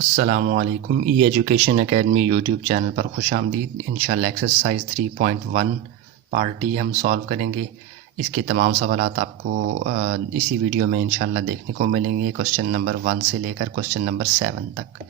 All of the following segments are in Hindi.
अस्सलामुअलैकुम। ई एजुकेशन एकेडमी यूट्यूब चैनल पर खुश आमदीद। इंशाल्लाह एक्सरसाइज 3.1 पार्ट डी हम सॉल्व करेंगे। इसके तमाम सवालात आपको इसी वीडियो में इंशाल्लाह देखने को मिलेंगे, क्वेश्चन नंबर 1 से लेकर क्वेश्चन नंबर 7 तक।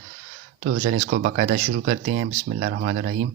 तो चलिए इसको बाकायदा शुरू करते हैं। बिस्मिल्लाहिर्रहमानिर्रहीम।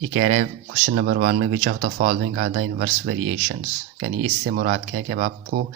ये कह रहा है क्वेश्चन नंबर 1 में which of the following are the inverse variations, यानी इससे मुराद क्या है कि अब आपको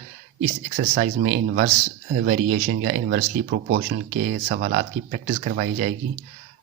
इस एक्सरसाइज में इन्वर्स वेरिएशन या इन्वर्सली प्रोपोर्शनल के सवालात की प्रैक्टिस करवाई जाएगी।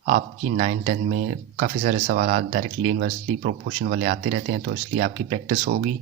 आपकी 9-10 में काफ़ी सारे सवालात डायरेक्टली इन्वर्सली प्रोपोर्शनल वाले आते रहते हैं, तो इसलिए आपकी प्रैक्टिस होगी।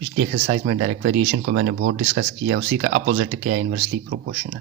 पिछली एक्सरसाइज में डायरेक्ट वेरिएशन को मैंने बहुत डिस्कस किया, उसी का अपोजिट क्या है इन्वर्सली प्रोपोर्शनल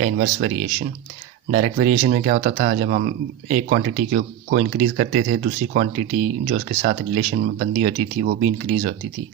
या इन्वर्स वेरिएशन। डायरेक्ट वेरिएशन में क्या होता था, जब हम एक क्वांटिटी को इंक्रीज़ करते थे, दूसरी क्वांटिटी जो उसके साथ रिलेशन में बंदी होती थी वो भी इंक्रीज़ होती थी।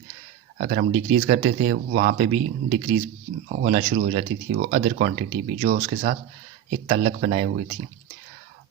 अगर हम डिक्रीज़ करते थे वहाँ पे भी डिक्रीज़ होना शुरू हो जाती थी वो अदर क्वांटिटी भी जो उसके साथ एक तल्लक बनाए हुई थी।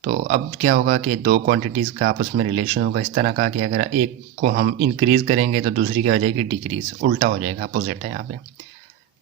तो अब क्या होगा कि दो क्वांटिटीज़ का आपस में रिलेशन होगा इस तरह का कि अगर एक को हम इंक्रीज़ करेंगे तो दूसरी क्या हो जाएगी, डिक्रीज़। उल्टा हो जाएगा, अपोजिट है यहाँ पे,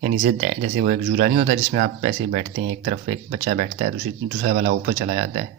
यानी ज़िद है। जैसे वो एक जूरा नहीं होता जिसमें आप ऐसे बैठते हैं, एक तरफ एक बच्चा बैठता है, दूसरा वाला ऊपर चला जाता है,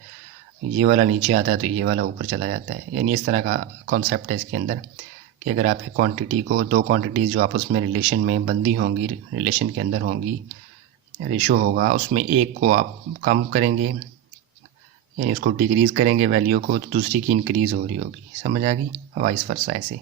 ये वाला नीचे आता है तो ये वाला ऊपर चला जाता है। यानी इस तरह का कॉन्सेप्ट है इसके अंदर कि अगर आप एक क्वांटिटी को, दो क्वांटिटीज़ जो आपस में रिलेशन में बंदी होंगी, रिलेशन के अंदर होंगी, रेशो होगा, उसमें एक को आप कम करेंगे यानी उसको डिक्रीज़ करेंगे वैल्यू को, तो दूसरी की इंक्रीज़ हो रही होगी। समझ आ गई? वाइस वर्सा ऐसे।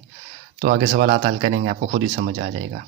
तो आगे सवाल हल करेंगे, आपको खुद ही समझ आ जाएगा,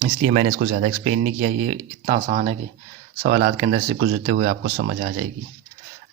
इसलिए मैंने इसको ज़्यादा एक्सप्लेन नहीं किया। ये इतना आसान है कि सवालात के अंदर से गुजरते हुए आपको समझ आ जाएगी।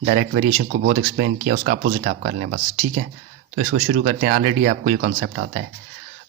डायरेक्ट वेरिएशन को बहुत एक्सप्लेन किया, उसका अपोजिट आप कर लें बस, ठीक है। तो इसको शुरू करते हैं, ऑलरेडी आपको ये कॉन्सेप्ट आता है।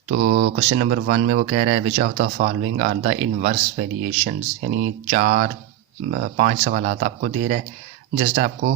तो क्वेश्चन नंबर 1 में वो कह रहा है which of the following are the inverse variations, यानी 4-5 सवालात आपको दे रहा है। जस्ट आपको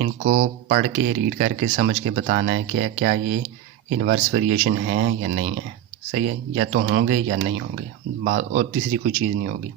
इनको पढ़ के, रीड करके, समझ के बताना है कि क्या ये इन्वर्स वेरिएशन हैं या नहीं है। सही है, या तो होंगे या नहीं होंगे, बात और तीसरी कोई चीज़ नहीं होगी,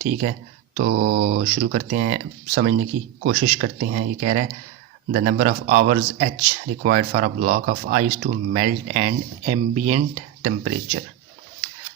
ठीक है। तो शुरू करते हैं, समझने की कोशिश करते हैं। ये कह रहा है the number of hours h required for a block of ice to melt and ambient temperature.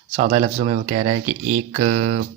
सादा लफ्ज़ों में वो कह रहा है कि एक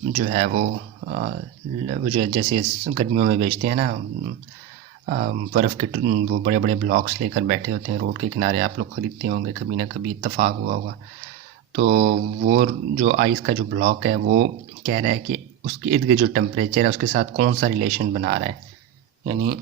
जो है वो जो जैसे गर्मियों में बेचते हैं ना, बर्फ़ के वो बड़े बड़े ब्लॉक्स लेकर बैठे होते हैं रोड के किनारे, आप लोग ख़रीदते होंगे, कभी ना कभी इत्तफाक हुआ होगा। तो वो जो आइस का जो ब्लॉक है वो कह रहा है कि उसके इर्द गिर्द जो टेम्परेचर है उसके साथ कौन सा रिलेशन बना रहा है। यानी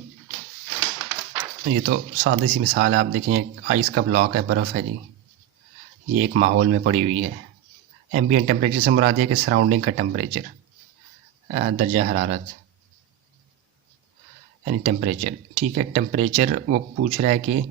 ये तो सादी सी मिसाल है, आप देखें एक आइस का ब्लॉक है, बर्फ़ है जी, ये एक माहौल में पड़ी हुई है। एम्बिएंट टेम्परेचर से मुराद है कि सराउंडिंग का टेम्परेचर, दर्जा हरारत यानी टेम्परेचर, ठीक है। टेम्परेचर वो पूछ रहा है कि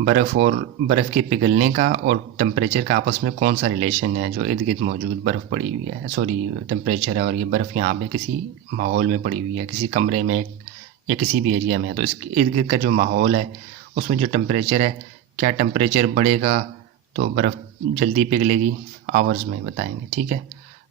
बर्फ़ और बर्फ़ के पिघलने का और टेम्परेचर का आपस में कौन सा रिलेशन है जो इर्द गिर्द मौजूद बर्फ़ पड़ी हुई है, सॉरी टेम्परेचर है, और ये बर्फ़ यहाँ पे किसी माहौल में पड़ी हुई है, किसी कमरे में या किसी भी एरिया में है। तो इसके इर्द गिर्द का जो माहौल है उसमें जो टेम्परेचर है, क्या टेम्परेचर बढ़ेगा तो बर्फ़ जल्दी पिघलेगी, आवर्स में बताएंगे, ठीक है।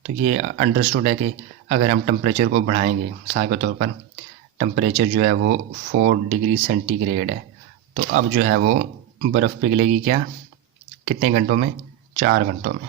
तो ये अंडरस्टूड है कि अगर हम टेम्परेचर को बढ़ाएंगे, मिसाल के तौर पर टेम्परेचर जो है वो 4 डिग्री सेंटीग्रेड है, तो अब जो है वो बर्फ़ पिघलेगी क्या, कितने घंटों में, 4 घंटों में।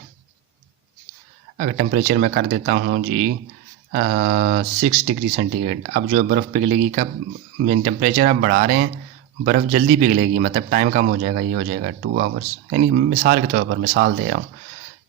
अगर टेम्परेचर मैं कर देता हूँ जी 6 डिग्री सेंटीग्रेड, अब जो बर्फ़ पिघलेगी कब, मीन टेम्परेचर आप बढ़ा रहे हैं, बर्फ़ जल्दी पिघलेगी, मतलब टाइम कम हो जाएगा, ये हो जाएगा 2 आवर्स। यानी मिसाल के तौर पर मिसाल दे रहा हूँ,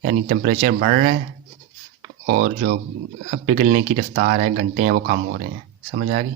यानी टेम्परेचर बढ़ रहा है और जो पिघलने की रफ्तार है, घंटे हैं, वो कम हो रहे हैं। समझ आ गई?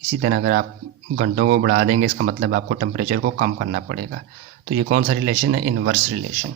इसी तरह अगर आप घंटों को बढ़ा देंगे, इसका मतलब आपको टेम्परेचर को कम करना पड़ेगा। तो ये कौन सा रिलेशन है, इन्वर्स रिलेशन।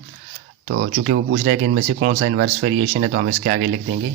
तो चूँकि वो पूछ रहा है कि इनमें से कौन सा इन्वर्स वेरिएशन है, तो हम इसके आगे लिख देंगे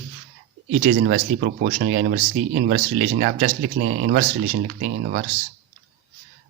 इट इज़ इन्वर्सली प्रोपोर्शनल या इन्वर्स रिलेशन। आप जस्ट लिख लें इन्वर्स रिलेशन, लिखते हैं इन्वर्स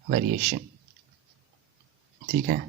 वेरिएशन, ठीक है।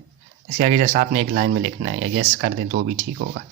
इसके आगे जैसे आपने एक लाइन में लिखना है, या यस कर दें तो भी ठीक होगा,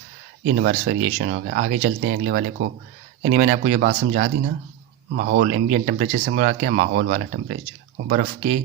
इन्वर्स वेरिएशन हो गया। आगे चलते हैं अगले वाले को, यानी मैंने आपको ये बात समझा दी ना, माहौल, एम्बिएंट टेम्परेचर से मुराद क्या है, माहौल वाला टेम्परेचर, और बर्फ़ के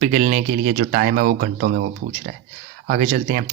पिघलने के लिए जो टाइम है वो घंटों में वो पूछ रहा है। आगे चलते हैं,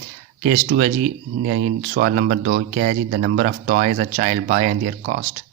केस 2 है जी, यानी सवाल नंबर 2 क्या है जी, the number of toys a child buy and their cost.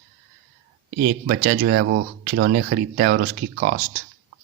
एक बच्चा जो है वो खिलौने ख़रीदता है और उसकी कॉस्ट,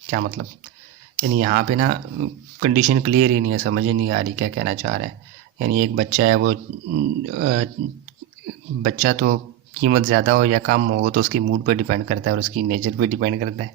क्या मतलब, यानी यहाँ पे ना कंडीशन क्लियर ही नहीं है, समझ ही नहीं आ रही क्या कहना चाह रहा है। यानी एक बच्चा है वो बच्चा तो कीमत ज़्यादा हो या कम हो तो उसकी मूड पे डिपेंड करता है और उसकी नेचर पे डिपेंड करता है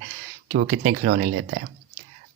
कि वो कितने खिलौने लेता है।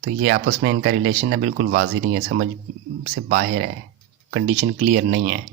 तो ये आपस में इनका रिलेशन है बिल्कुल वाज़ेह नहीं है, समझ से बाहर है, कंडीशन क्लियर नहीं है।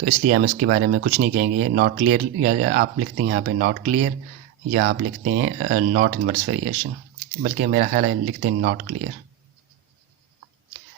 तो इसलिए हम इसके बारे में कुछ नहीं कहेंगे। नॉट क्लियर या आप लिखते हैं यहाँ पे नॉट क्लियर, या आप लिखते हैं नॉट इन्वर्स वेरिएशन, बल्कि मेरा ख्याल है लिखते हैं नॉट क्लियर,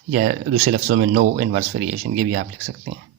या दूसरे लफ्ज़ों में नो इन्वर्स वेरिएशन, ये भी आप लिख सकते हैं।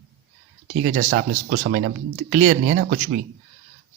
ठीक है, जस्ट आपने इसको समझना, क्लियर नहीं है ना कुछ भी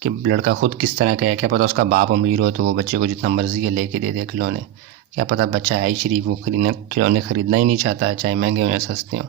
कि लड़का खुद किस तरह का है। क्या पता उसका बाप अमीर हो तो वो बच्चे को जितना मर्जी है लेके दे दे खिलौने। क्या पता बच्चा है ही शरीफ, वो खिलौने ख़रीदना ही नहीं चाहता है, चाहे महंगे हो या सस्ते हों।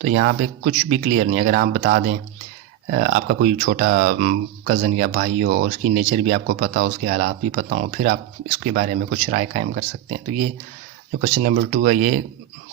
तो यहाँ पे कुछ भी क्लियर नहीं। अगर आप बता दें आपका कोई छोटा कज़न या भाई हो और उसकी नेचर भी आपको पता हो, उसके हालात भी पता हो, फिर आप इसके बारे में कुछ राय कायम कर सकते हैं। तो ये जो क्वेश्चन नंबर 2 है ये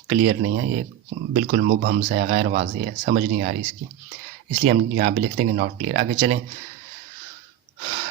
क्लियर नहीं है, ये बिल्कुल मुबहम सा है, गैर वाज़ेह है, समझ नहीं आ रही इसकी, इसलिए हम यहाँ पे लिख देंगे नॉट क्लियर। आगे चलें।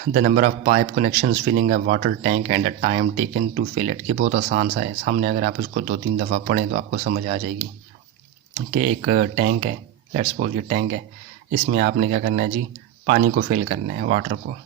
The number of pipe connections filling a water tank and the time taken to fill it, कि बहुत आसान सा है। सामने अगर आप इसको 2-3 दफ़ा पढ़ें तो आपको समझ आ जाएगी कि एक टैंक है, लेट्स सपोज ये टैंक है, इसमें आपने क्या करना है जी, पानी को फिल करना है, वाटर को।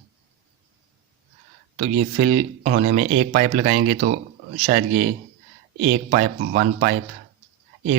तो ये फिल होने में एक पाइप लगाएंगे तो शायद ये एक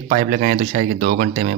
पाइप लगाएं तो शायद ये 2 घंटे में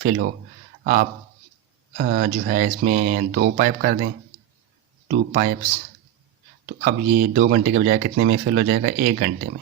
फिल हो। आप जो है इसमें 2 पाइप कर दें, 2 पाइप्स, तो अब ये 2 घंटे के बजाय कितने में फिल हो जाएगा, 1 घंटे में।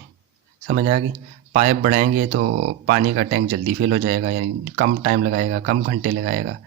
समझ आ गई। पाइप बढ़ाएंगे तो पानी का टैंक जल्दी फिल हो जाएगा, यानी कम टाइम लगाएगा, कम घंटे लगाएगा।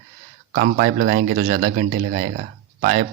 कम पाइप लगाएंगे तो ज़्यादा घंटे लगाएगा। पाइप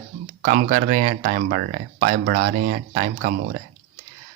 कम कर रहे हैं, टाइम बढ़ रहा है, पाइप बढ़ा रहे हैं, टाइम कम हो रहा है।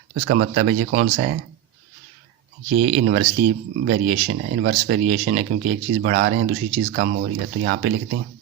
तो इसका मतलब है ये कौन सा है, ये इन्वर्सली वेरिएशन है, इन्वर्स वेरिएशन है, क्योंकि एक चीज़ बढ़ा रहे हैं दूसरी चीज़ कम हो रही है। तो यहाँ पे लिखते हैं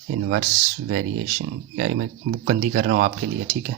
इन्वर्स वेरिएशन। यार मैं बुक गंदी कर रहा हूँ आपके लिए, ठीक है,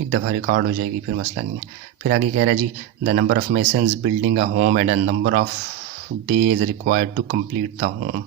एक दफ़ा रिकॉर्ड हो जाएगी फिर मसला नहीं है। फिर आगे कह रहा है जी, the number of masons building a home and the number of days required to complete the home,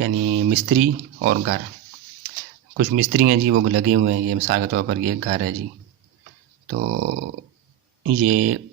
यानी मिस्त्री और घर। कुछ मिस्त्री हैं जी वो लगे हुए हैं, ये मिसाल के तौर पर ये घर है जी, तो ये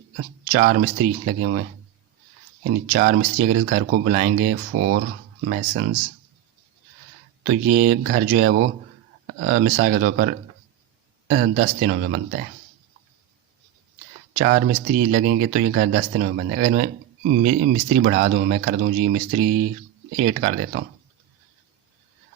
4 मिस्त्री लगे हुए हैं, यानी 4 मिस्त्री अगर इस घर को बुलाएंगे 4 मैसन्स, तो ये घर जो है वो मिसाल के तौर पर 10 दिनों में बनता है। 4 मिस्त्री लगेंगे तो ये घर 10 दिनों में बन जाएगा। अगर मैं मिस्त्री बढ़ा दूँ, मैं कर दूँ जी मिस्त्री 8 कर देता हूँ,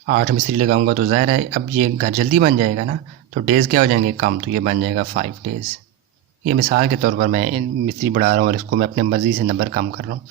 8 मिस्त्री लगाऊंगा तो ज़ाहिर है अब ये घर जल्दी बन जाएगा ना, तो डेज़ क्या हो जाएंगे कम, तो ये बन जाएगा 5 डेज़। ये मिसाल के तौर पर मैं मिस्त्री बढ़ा रहा हूँ और इसको मैं अपने मर्ज़ी से नंबर कम कर रहा हूँ,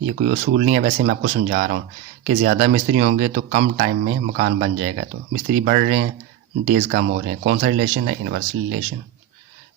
ये कोई उसूल नहीं है, वैसे मैं आपको समझा रहा हूँ कि ज़्यादा मिस्त्री होंगे तो कम टाइम में मकान बन जाएगा। तो मिस्त्री बढ़ रहे हैं, डेज़ कम हो रहे हैं, कौन सा रिलेशन है, इन्वर्स रिलेशन,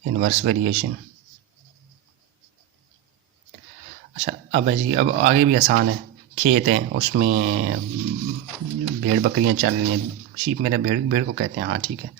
इन्वर्स वेरिएशन। अच्छा अब है जी, अब आगे भी आसान है। खेत हैं उसमें भेड़ बकरियां चल रही हैं, शीप मेरा भेड़ को कहते हैं, हाँ ठीक है।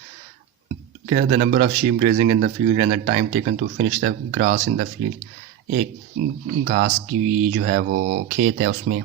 क्या the number of sheep grazing in the field and the time taken to finish the grass in the field, एक घास की जो है वो खेत है उसमें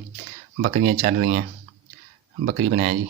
बकरियां चल रही हैं, बकरी बनाया जी,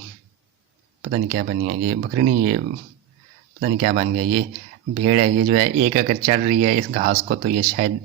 पता नहीं क्या बनी है, ये बकरी नहीं, ये पता नहीं क्या बन गया, ये भेड़ है। ये जो है एक अगर चल रही है इस घास को तो ये शायद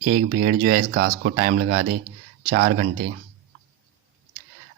एक भेड़ जो है इस घास को टाइम लगा दे 4 घंटे।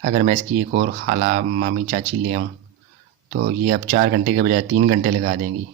अगर मैं इसकी एक और खाला मामी चाची ले आऊँ तो ये अब 4 घंटे के बजाय 3 घंटे लगा देंगी।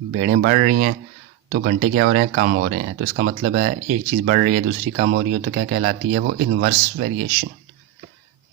भेड़ें बढ़ रही हैं तो घंटे क्या हो रहे हैं, कम हो रहे हैं। तो इसका मतलब है एक चीज़ बढ़ रही है दूसरी कम हो रही है, तो क्या कहलाती है वो, इन्वर्स वेरिएशन।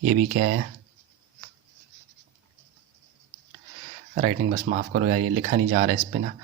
ये भी क्या है, राइटिंग बस माफ़ करो यार, ये लिखा नहीं जा रहा है इस पर ना।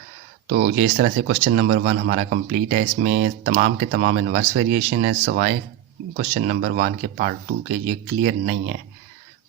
तो ये इस तरह से क्वेश्चन नंबर 1 हमारा कंप्लीट है। इसमें तमाम के तमाम इन्वर्स वेरिएशन है, सिवाय क्वेश्चन नंबर 1 के पार्ट 2 के, ये क्लियर नहीं है,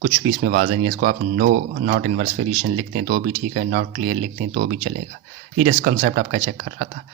कुछ भी इसमें वाज़ह नहीं है। इसको आप नॉट इन्वर्स वेरिएशन लिखते हैं तो भी ठीक है, नॉट क्लियर लिखते हैं तो भी चलेगा। ये जस्ट कंसेप्ट आपका चेक कर रहा था।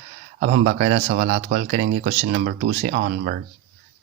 अब हम बाकायदा सवालात को हल करेंगे क्वेश्चन नंबर 2 से ऑनवर्ड,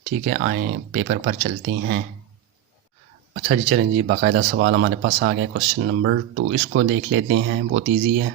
ठीक है। आए पेपर पर चलते हैं। अच्छा जी चलें जी, बाकायदा सवाल हमारे पास आ गया क्वेश्चन नंबर 2, इसको देख लेते हैं, बहुत ईजी है।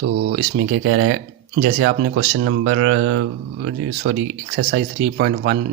तो इसमें क्या कह रहा है, जैसे आपने क्वेश्चन नंबर एक्सरसाइज 3.1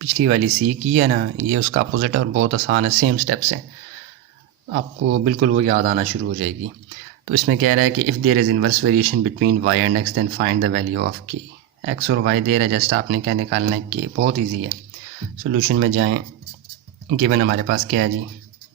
पिछली वाली सी की है ना, ये उसका अपोजिट है और बहुत आसान है, सेम स्टेप्स हैं, आपको बिल्कुल वो याद आना शुरू हो जाएगी। तो इसमें कह रहा है कि if there is inverse variation between y and x then find the value of k. X और वाई दे रहा है, जस्ट आपने क्या निकालना है, के। बहुत ईजी है। सोल्यूशन में जाएँ, गिवन हमारे पास क्या है जी,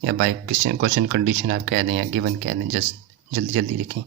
या बाय क्वेश्चन कंडीशन आप कह दें या गिवन कह दें, जस्ट जल्दी जल्दी लिखें।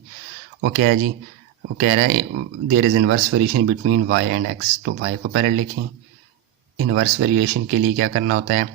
वो क्या है जी, वो कह रहा है there is inverse variation between y and x, तो वाई को पहले लिखें। इन्वर्स वेरिएशन के लिए क्या करना होता है,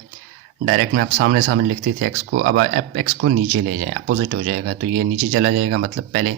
डायरेक्ट में आप सामने सामने लिखते थे एक्स को, अब एक्स को नीचे ले जाएं, अपोजिट हो जाएगा, तो ये नीचे चला जाएगा, मतलब पहले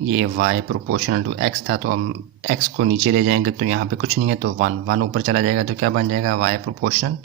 ये y प्रोपोर्शनल टू x था, तो हम x को नीचे ले जाएंगे, तो यहाँ पे कुछ नहीं है, तो 1 ऊपर चला जाएगा, तो क्या बन जाएगा y proportional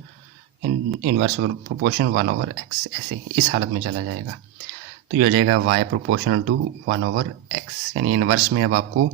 inverse proportion 1/x, ऐसे इस हालत में चला जाएगा, तो ये हो जाएगा y प्रोपोर्शनल टू 1/x। यानी इनवर्स में अब आपको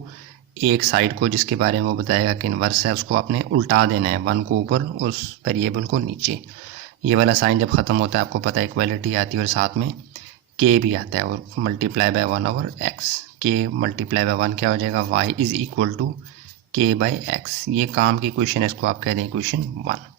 एक साइड को जिसके बारे में वो बताएगा कि इनवर्स है, उसको आपने उल्टा देना है, 1 को ऊपर, उस वेरिएबल को नीचे। ये वाला साइन जब ख़त्म होता है आपको पता है इक्वालिटी आती है, और साथ में के भी आता है, और मल्टीप्लाई बाय 1/x, के मल्टीप्लाई बाय 1 क्या हो जाएगा, y is equal to k by x. ये काम की क्वेश्चन है, इसको आप कह दें क्वेश्चन 1।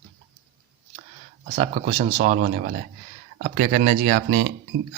बस आपका क्वेश्चन सॉल्व होने वाला है। अब क्या करना है जी, आपने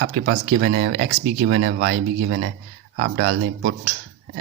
आपके पास गिवन है, x भी गिवन है, y भी गिवन है, आप डाल दें put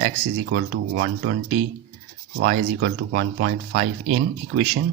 x is equal to 120, y is equal to 1.5 in equation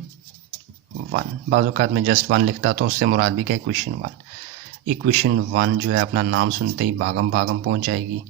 1। बाज़ औक़ात में जस्ट 1 लिखता तो उससे मुराद भी क्या, इक्वेशन 1। इक्वेशन 1 जो है अपना नाम सुनते ही भागम भागम पहुंच जाएगी,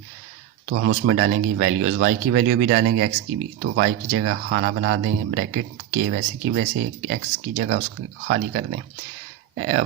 तो हम उसमें डालेंगे वैल्यूज़, y की वैल्यू भी डालेंगे, x की भी, तो y की जगह खाना बना दें ब्रैकेट के, वैसे की वैसे, x की जगह उसको खाली कर दें,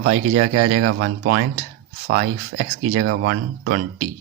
y की जगह क्या आ जाएगा 1.5, x की जगह 120,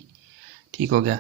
ठीक हो गया।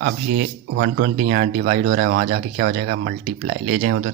अब ये 120 यहाँ डिवाइड हो रहा है, वहाँ जाके क्या हो जाएगा मल्टीप्लाई, ले जाएँ उधर,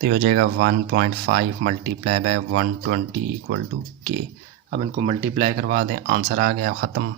तो ये हो जाएगा 1.5 मल्टीप्लाई बाय 120 इक्वल टू के। अब इनको मल्टीप्लाई करवा दें, आंसर आ गया, ख़त्म।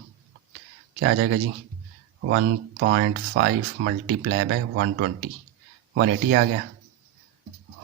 क्या आ जाएगा जी, 1.5 मल्टीप्लाई बाय 120, 180 आ गया,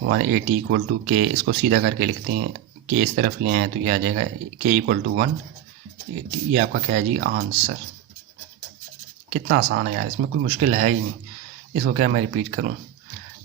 180 इक्वल टू के। इसको सीधा करके लिखते हैं, के इस तरफ ले आए तो ये आ जाएगा के इक्वल टू 180। ये आपका क्या है जी, आंसर। कितना आसान है यार, इसमें कोई मुश्किल है ही नहीं। इसको क्या मैं रिपीट करूँ,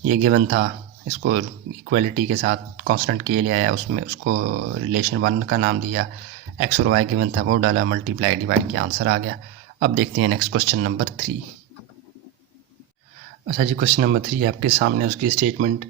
ये गिवन था, इसको इक्वलिटी के साथ कांस्टेंट के ले आया, उसमें उसको रिलेशन 1 का नाम दिया, एक्स और वाई गिवन था वो डाला, मल्टीप्लाई डिवाइड किया, आंसर आ गया। अब देखते हैं नेक्स्ट क्वेश्चन नंबर 3। अच्छा जी, क्वेश्चन नंबर 3 आपके सामने उसकी स्टेटमेंट,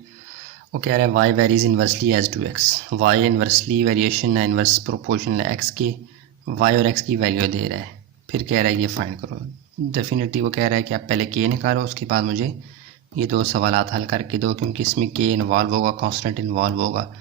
वो कह रहा है y varies inversely as to x. Y inversely variation है, इन्वर्स प्रोपोर्शनल है एक्स के, वाई और एक्स की वैल्यू दे रहा है, फिर कह रहा है ये फाइंड करो। डेफिनेटली वो कह रहा है कि आप पहले के निकालो, उसके बाद मुझे ये 2 सवालात हल करके दो, क्योंकि इसमें के इन्वॉल्व होगा, कांस्टेंट इन्वॉल्व होगा।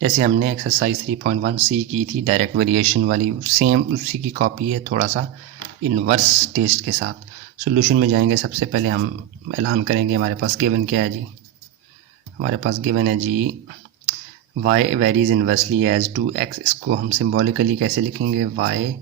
जैसे हमने एक्सरसाइज 3.1 सी की थी डायरेक्ट वेरिएशन वाली, सेम उसी की कॉपी है, थोड़ा सा इन्वर्स टेस्ट के साथ। सॉल्यूशन में जाएंगे, सबसे पहले हम ऐलान करेंगे हमारे पास गिवन क्या है जी, हमारे पास गिवन है जी y varies inversely as to x। इसको हम सिम्बॉलिकली कैसे लिखेंगे, y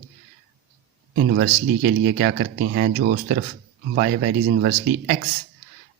इन्वर्सली के लिए क्या करते हैं, जो उस तरफ y वेरीज इन्वर्सली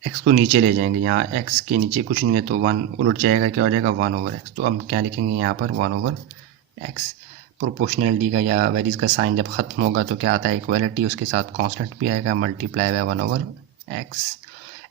x को नीचे ले जाएंगे, यहाँ x के नीचे कुछ नहीं है तो 1 उलट जाएगा, क्या हो जाएगा 1/x। तो हम क्या लिखेंगे यहाँ पर 1/x। प्रोपोर्शनलिटी का या वेरीज का साइन जब ख़त्म होगा तो क्या आता है इक्वालिटी, उसके साथ कांस्टेंट भी आएगा, मल्टीप्लाई बाय 1/x।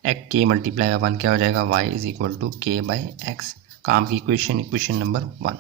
के मल्टीप्लाई बाय 1 क्या हो जाएगा, y is equal to k by x. काम की इक्वेशन नंबर 1।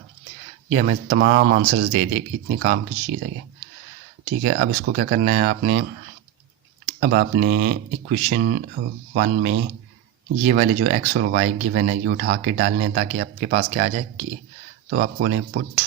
ये हमें तमाम आंसर्स दे देगी, इतनी काम की चीज़ है ये, ठीक है। अब इसको क्या करना है आपने, अब आपने इक्वेशन 1 में ये वाले जो x और y गिवन है ये उठा के डालने हैं, ताकि आपके पास क्या आ जाए के। तो आप बोलें पुट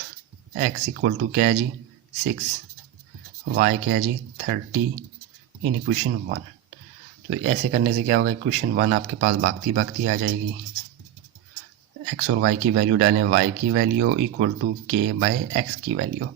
x इक्वल टू क्या है जी 6, y क्या है जी 30 इन इक्वेशन 1। तो ऐसे करने से क्या होगा, इक्वेशन 1 आपके पास भागती भागती आ जाएगी। x और y की वैल्यू डालें, y की value equal to k by x की वैल्यू।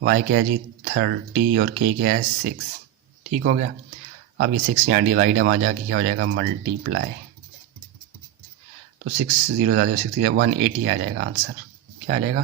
y क्या है जी 30 और k क्या है 6, ठीक हो गया। अब ये 6 यहाँ डिवाइड है, वहाँ जाके क्या हो जाएगा मल्टीप्लाई, तो 6 0 ज़्यादा 60 180 आ जाएगा आंसर। क्या आ जाएगा,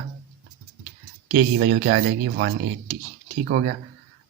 k की वैल्यू क्या आ जाएगी 180, ठीक हो गया।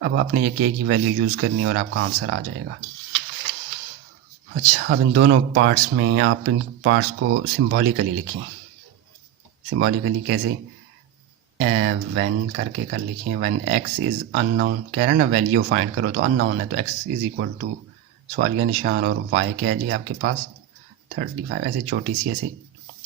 अब आपने ये k की वैल्यू यूज़ करनी है और आपका आंसर आ जाएगा। अच्छा, अब इन दोनों पार्ट्स में आप इन पार्ट्स को सिम्बॉलिकली लिखें। सिम्बॉलिकली कैसे, व्हेन करके कर लिखें, व्हेन x इज़ अननोन, कह रहे हैं ना वैल्यू फाइंड करो, तो अननोन है तो x इज़ इक्वल टू सवालिया निशान, और y क्या है जी आपके पास 35, ऐसे छोटी सी ऐसे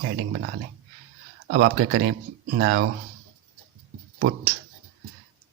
हेडिंग बना लें। अब आप क्या करें, नाउ पुट,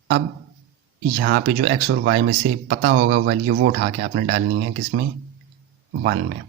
अब यहाँ पे जो x और y में से पता होगा वैल्यू वो उठा के आपने डालनी है, किसमें 1 में।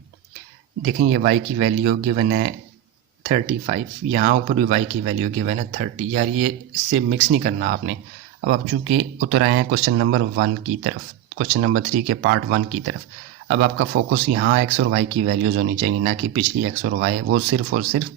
देखें ये y की वैल्यू गिवन है 35, यहाँ ऊपर भी y की वैल्यू गिवन है 30। यार ये इससे मिक्स नहीं करना आपने, अब आप चूँकि उतर आए हैं क्वेश्चन नंबर 1 की तरफ, क्वेश्चन नंबर 3 के पार्ट 1 की तरफ। अब आपका फोकस यहाँ एक्स और वाई की वैल्यूज़ होनी चाहिए, ना कि पिछली एक्स और वाई, वो सिर्फ और सिर्फ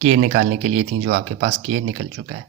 के निकालने के लिए थी, जो आपके पास के निकल चुका है।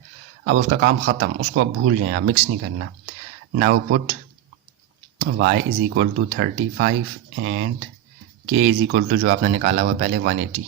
अब उसका काम ख़त्म, उसको अब भूल जाएं, आप मिक्स नहीं करना। Now put y is equal to 35 and k is equal to जो आपने निकाला हुआ पहले 180,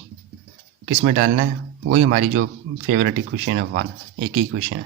किस में डालना है? वही हमारी जो फेवरेट इक्वेशन है 1, एक ही इक्वेशन है,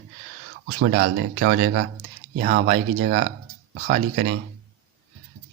उसमें डाल दें। क्या हो जाएगा? यहाँ y की जगह खाली करें,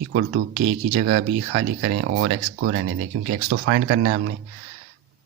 इक्वल टू k की जगह भी खाली करें और x को रहने दें, क्योंकि x तो फाइंड करना है हमने।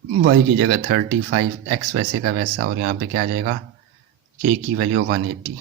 y की जगह 35, x वैसे का वैसा, और यहाँ पे क्या आ जाएगा? k की वैल्यू 180।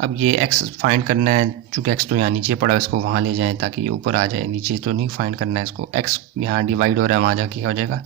अब ये x फाइंड करना है, चूँकि x तो यहाँ नीचे पड़ा है, इसको वहाँ ले जाएं ताकि ये ऊपर आ जाए। नीचे तो नहीं फाइंड करना है इसको, x यहाँ डिवाइड हो रहा है, वहाँ जाके क्या हो जाएगा?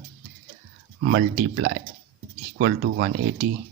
Multiply equal to 180।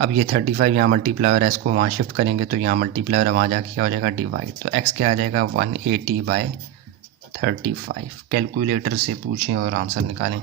अब ये 35 यहाँ मल्टीप्लाई हो रहा है, इसको वहाँ शिफ्ट करेंगे तो यहाँ मल्टीप्लाई हो रहा है, वहाँ जाके क्या हो जाएगा? डिवाइड। तो x क्या आ जाएगा? 180/35। कैलकुलेटर से पूछें और आंसर निकालें।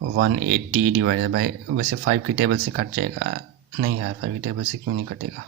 180 डिवाइडेड बाई, वैसे 5 की टेबल से कट जाएगा, नहीं यार 5 की टेबल से क्यों नहीं कटेगा,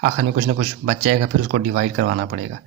आखिर में कुछ ना कुछ बच जाएगा, फिर उसको डिवाइड करवाना पड़ेगा।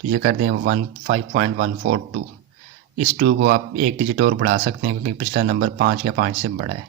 तो ये कर दें 5.142। इस 2 को आप एक डिजिट और बढ़ा सकते हैं, क्योंकि पिछला नंबर 5 या 5 से बड़ा है।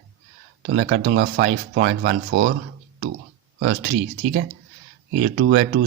तो मैं कर दूंगा 5.142 ठीक है। ये 2 है, 2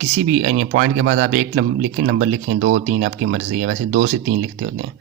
किसी भी यानी पॉइंट के बाद आप एक नंबर लिखें, 2 3 आपकी मर्ज़ी है, वैसे 2 से 3 लिखते होते हैं।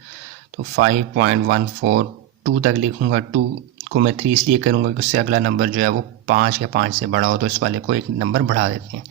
तो 5.142 तक लिखूँगा। 2 को मैं 3 इसलिए करूँगा कि उससे अगला नंबर जो है वो 5 या 5 से बड़ा हो, तो इस वाले को एक नंबर बढ़ा देते हैं।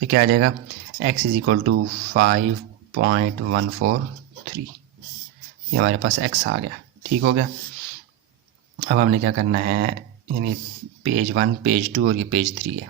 तो क्या आ जाएगा? x is equal to 5.143। ये हमारे पास x आ गया, ठीक हो गया। अब हमने क्या करना है, यानी पेज 1, पेज 2 और ये पेज 3 है।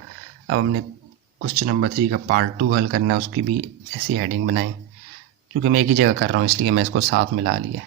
अब हमने क्वेश्चन नंबर 3 का पार्ट 2 हल करना है, उसकी भी ऐसी हेडिंग बनाएं। क्योंकि मैं एक ही जगह कर रहा हूँ इसलिए मैं इसको साथ मिला लिया।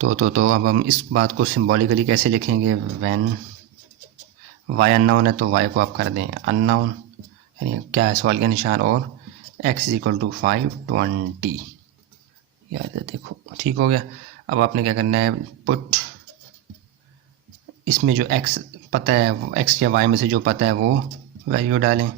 तो अब हम इस बात को सिंबॉलिकली कैसे लिखेंगे? व्हेन y अननोन है तो y को आप कर दें अननोन, यानी क्या है सवाल का निशान, और x इज इक्वल टू 520। याद देखो, ठीक हो गया। अब आपने क्या करना है, पुट इसमें जो x पता है, x या y में से जो पता है वो वैल्यू डालें,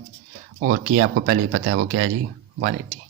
और k आपको पहले ही पता है वो क्या है जी? 180।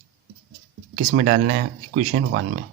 किस में डालना है? इक्वेशन 1 में।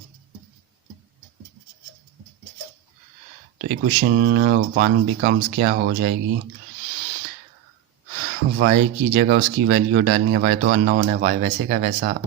तो इक्वेशन 1 बिकम्स क्या हो जाएगी? y की जगह उसकी वैल्यू डालनी है, y तो अननोन है, y वैसे का वैसा,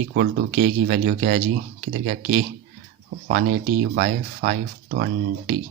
इक्वल टू k की वैल्यू क्या है जी? किधर गया k? 180/520।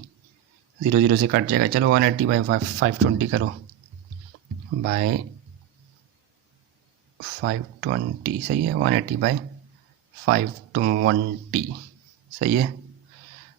0 0 से कट जाएगा, चलो 180/520 करो, बाय 520 सही है, 180/520 सही है।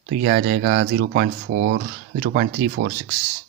तो ये आ जाएगा 0.346।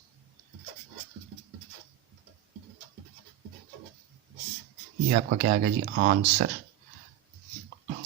ये आपका क्या आ गया जी? आंसर।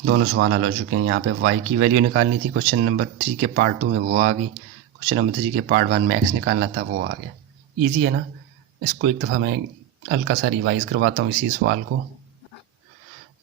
दोनों सवाल हल हो चुके हैं। यहाँ पे y की वैल्यू निकालनी थी क्वेश्चन नंबर 3 के पार्ट 2 में, वो आ गई। क्वेश्चन नंबर 3 के पार्ट 1 में x निकालना था, वो आ गया। इजी है ना? इसको एक दफ़ा मैं हल्का सा रिवाइज़ करवाता हूँ इसी सवाल को।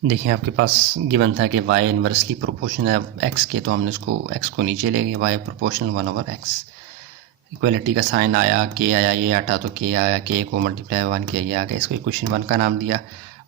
देखिए आपके पास गिवन था कि y इन्वर्सली प्रोपोर्शनल है x के, तो हमने इसको x को नीचे ले गए, y प्रोपोर्शनल 1/x। इक्वलिटी का साइन आया, k आया, ये हटा तो k आया, k को मल्टीप्लाई 1 किया, ये आ गया। इसको इक्वेशन 1 का नाम दिया।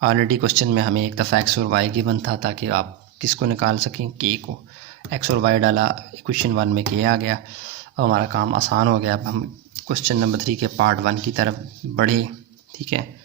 ऑलरेडी क्वेश्चन में हमें एक दफ़ा x और y गिवन था, ताकि आप किसको निकाल सकें? k को। x और y डाला, इक्वेशन 1 में k आ गया। अब हमारा काम आसान हो गया। अब हम क्वेश्चन नंबर 3 के पार्ट 1 की तरफ बढ़े, ठीक है।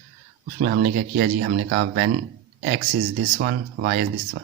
उसमें हमने क्या किया जी? हमने कहा when x is this one, y is this one.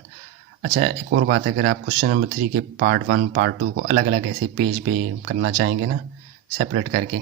अच्छा, एक और बात है, अगर आप क्वेश्चन नंबर 3 के पार्ट 1 पार्ट 2 को अलग अलग ऐसे पेज पे करना चाहेंगे ना, सेपरेट करके,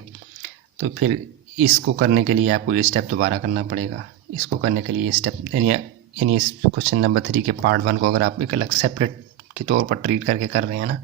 तो फिर इसको करने के लिए आपको ये स्टेप दोबारा करना पड़ेगा। इसको करने के लिए ये स्टेप, यानी इस क्वेश्चन नंबर 3 के पार्ट 1 को अगर आप एक अलग सेपरेट के तौर पर ट्रीट करके कर रहे हैं ना,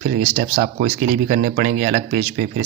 फिर ये स्टेप्स आपको इसके लिए भी करने पड़ेंगे अलग पेज पे, फिर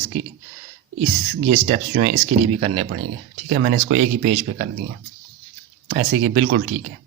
ये स्टेप्स जो हैं इसके लिए भी करने पड़ेंगे, ठीक है। मैंने इसको एक ही पेज पे कर दिए हैं, ऐसे कि बिल्कुल ठीक है,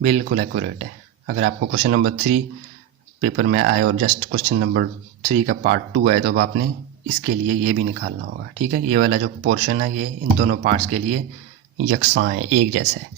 बिल्कुल एक्यूरेट है। अगर आपको क्वेश्चन नंबर 3 पेपर में आए और जस्ट क्वेश्चन नंबर 3 का पार्ट 2 आए, तो अब आपने इसके लिए ये भी निकालना होगा, ठीक है। ये वाला जो पोर्शन है ये इन दोनों पार्ट्स के लिए यकसां है, एक जैसा है।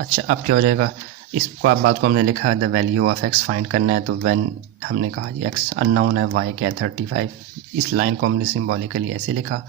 अच्छा, अब क्या हो जाएगा? इसको आप बात को हमने लिखा है the value of x find करना है, तो व्हेन हमने कहा जी x अननोन है, y क्या है 35। इस लाइन को हमने सिम्बॉलिकली ऐसे लिखा,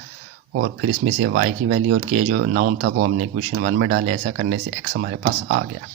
और फिर इसमें से y की वैल्यू और k जो नाउन था वो हमने इक्वेशन 1 में डाले। ऐसा करने से x हमारे पास आ गया।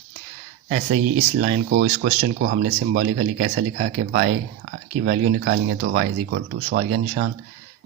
ऐसे ही इस लाइन को, इस क्वेश्चन को हमने सिम्बॉलिकली कैसे लिखा कि y की वैल्यू निकालेंगे तो y इज़ इक्वल टू सवालिया निशान,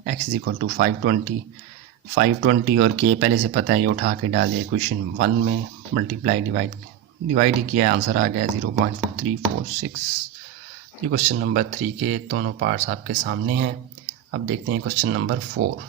x इज़ इक्वल टू 520 और k पहले से पता है, ये उठा के डाल दिया इक्वेशन 1 में, मल्टीप्लाई डिवाइड ही किया, आंसर आ गया 0.346। ये क्वेश्चन नंबर 3 के दोनों पार्ट्स आपके सामने हैं। अब देखते हैं क्वेश्चन नंबर 4।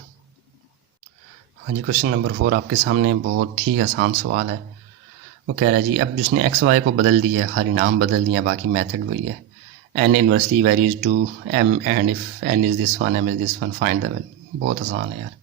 हाँ जी, क्वेश्चन नंबर 4 आपके सामने बहुत ही आसान सवाल है। वो कह रहा है जी, अब जिसने एक्स वाई को बदल दिया है, खाली नाम बदल दिया, बाकी मेथड वही है। N inversely varies to m and if n is this one, m is this one, find the value. बहुत आसान है यार।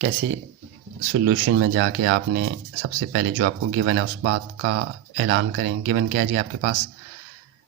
कैसे सॉल्यूशन में जाके आपने सबसे पहले जो आपको गिवन है उस बात का ऐलान करें। गिवन क्या है जी आपके पास?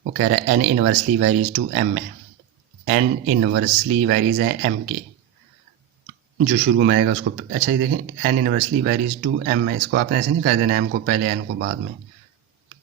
वो कह रहा है n inversely varies to m है, एन इनवर्सली वेरीज है एम के, जो शुरू में आएगा उसको। अच्छा ये देखें, n inversely varies to m है, इसको आपने ऐसे नहीं कर देना एम को पहले एन को बाद में,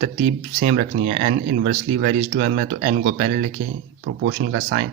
तरतीब सेम रखनी है। N inversely varies to m है तो एन को पहले लिखें, प्रोपोर्शन का sign,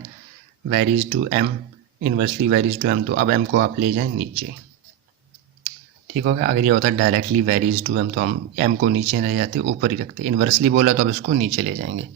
varies to m, inversely varies to m, तो अब एम को आप ले जाएं नीचे, ठीक हो गया। अगर ये होता है डायरेक्टली वेरीज टू एम तो हम एम को नीचे ले जाते, ऊपर ही रखते। इनवर्सली बोला तो अब इसको नीचे ले जाएंगे।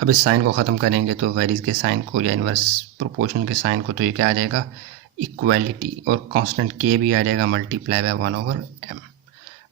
अब इस साइन को ख़त्म करेंगे तो वेरीज के साइन को या इनवर्स प्रोपोर्शन के साइन को, तो ये क्या आ जाएगा? इक्वालिटी, और कांस्टेंट के भी आ जाएगा multiply by 1/m।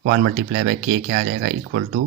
1 multiply by के क्या आ जाएगा? इक्वल टू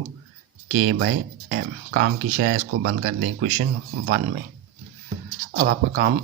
के बाय एम। काम की शय इसको बंद कर दें इक्वेशन 1 में। अब आपका काम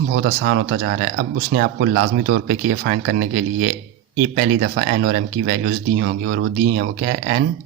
बहुत आसान होता जा रहा है। अब उसने आपको लाजमी तौर पे के फाइंड करने के लिए ये पहली दफ़ा एन और एम की वैल्यूज़ दी होंगी, और वो दी हैं, वो क्या है? N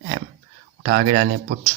m. उठा के डालें, put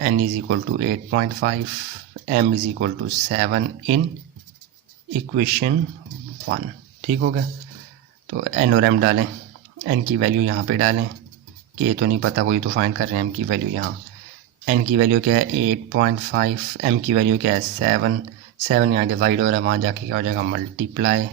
n is equal to 8.5, m is equal to 7 in equation 1। ठीक हो गया। तो एन और एम डालें, एन की वैल्यू यहाँ पे डालें, के तो नहीं पता, वही तो फाइंड कर रहे हैं। एम की वैल्यू यहाँ, एन की वैल्यू क्या है? 8.5, एम की वैल्यू क्या है? 7 यहाँ डिवाइड हो रहा है, वहाँ जाके क्या हो जाएगा? मल्टीप्लाई।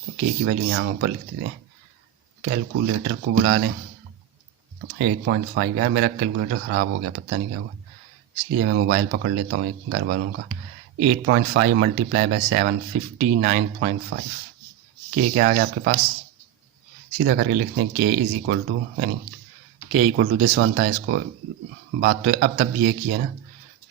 तो के की वैल्यू यहाँ ऊपर लिख देते हैं। कैलकुलेटर को बुला लें। 8.5, यार मेरा कैलकुलेटर ख़राब हो गया, पता नहीं क्या हुआ, इसलिए मैं मोबाइल पकड़ लेता हूँ एक घर वालों का। 8.5 मल्टीप्लाई बाय 7, 59.5। के क्या आ गया आपके पास? सीधा करके लिखते हैं के इज़ इक्वल टू, यानी के इक्वल टू दिस वन था, इसको बात तो अब तब ये की है ना,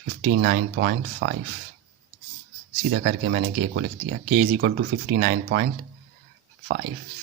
59.5। सीधा करके मैंने के को लिख दिया, के इज़ इक्वल टू 59.5।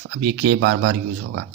अब ये के बार बार यूज़ होगा।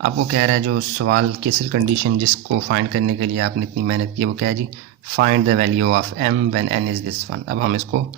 अब वो कह रहा है जो सवाल केसल कंडीशन जिसको फाइंड करने के लिए आपने इतनी मेहनत की, वो क्या है जी? Find the value of M when N is this one. अब हम इसको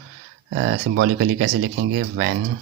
सिम्बॉलिकली कैसे लिखेंगे? When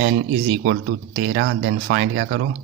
N is equal to 13, then find क्या करो?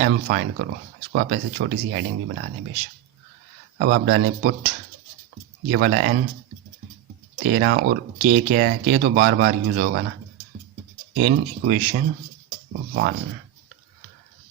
एम फाइंड करो। इसको आप ऐसे छोटी सी हेडिंग भी बना लें बेशक। अब आप डालें पुट ये वाला एन 13 और के क्या है? के तो बार बार यूज़ होगा ना, इन इक्वेशन 1।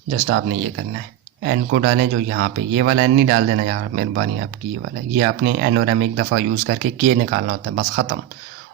जस्ट आपने ये करना है, एन को डालें जो यहाँ पे, ये वाला एन नहीं डाल देना यार, मेहरबानी आपकी। ये वाला, ये आपने एन और एम एक दफ़ा यूज़ करके के निकालना होता है, बस ख़त्म।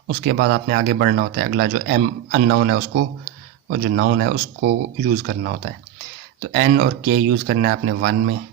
उसके बाद आपने आगे बढ़ना होता है, अगला जो एम अननाउन है उसको, और जो नाउन है उसको यूज़ करना होता है। तो एन और के यूज़ करना है आपने 1 में,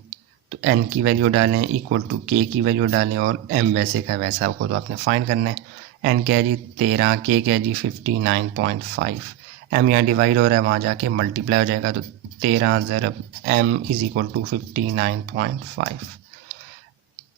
तो एन की वैल्यू डालें इक्वल टू के की वैल्यू डालें, और एम वैसे का वैसा को तो आपने फाइंड करना है। एन क्या है जी? 13, के क्या है जी? 59.5। एम यहाँ डिवाइड हो रहा है, वहाँ जाके मल्टीप्लाई हो जाएगा, तो 13 ज़रब M is equal to 59.5।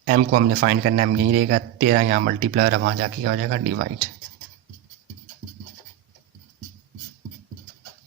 M को हमने फाइंड करना है, एम यहीं रहेगा, 13 यहाँ मल्टीप्लाई हो रहा है, वहाँ जाके क्या हो जाएगा? डिवाइड।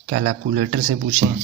कैलकुलेटर से पूछें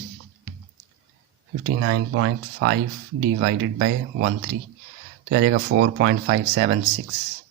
59.5 डिवाइडेड बाय 13, तो आ जाएगा 4.576।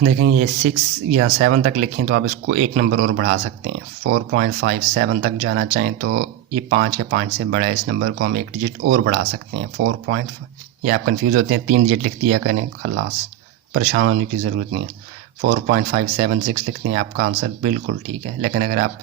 देखें ये 6 या 7 तक लिखें तो आप इसको एक नंबर और बढ़ा सकते हैं। 4.57 तक जाना चाहें तो ये 5 या 5 से बड़ा है, इस नंबर को हम एक डिजिट और बढ़ा सकते हैं 4. ये आप कंफ्यूज होते हैं, 3 डिजिट लिख दिया करें, खलास, परेशान होने की ज़रूरत नहीं है। 4.576 लिखते हैं, आपका आंसर बिल्कुल ठीक है। लेकिन अगर आप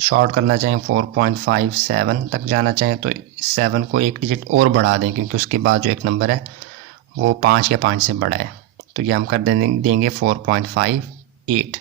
शॉर्ट करना चाहें, 4.57 तक जाना चाहें, तो 7 को एक डिजिट और बढ़ा दें, क्योंकि उसके बाद जो एक नंबर है वो 5 या 5 से बड़ा है। तो ये हम कर देंगे 4.58।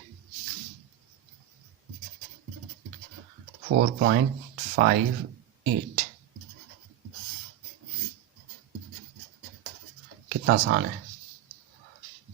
4.58 कितना आसान है।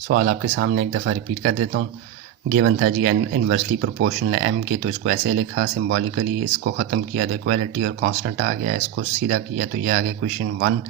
सवाल आपके सामने एक दफ़ा रिपीट कर देता हूँ। गिवन था जी एन इन्वर्सली प्रोपोर्शनल है एम के, तो इसको ऐसे लिखा सिम्बॉलिकली, इसको ख़त्म किया तो इक्वालिटी और कांस्टेंट आ गया, इसको सीधा किया तो ये आ गया क्वेश्चन 1।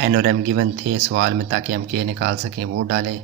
एन और एम गिवन थे सवाल में ताकि हम के निकाल सकें, वो डाले,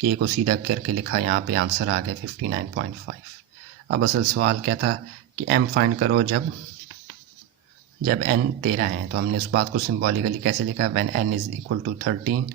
के को सीधा करके लिखा, यहाँ पे आंसर आ गया 59.5। अब असल सवाल क्या था कि एम फाइंड करो जब एन 13 है, तो हमने उस बात को सिम्बॉलिकली कैसे लिखा, when N is equal to 13,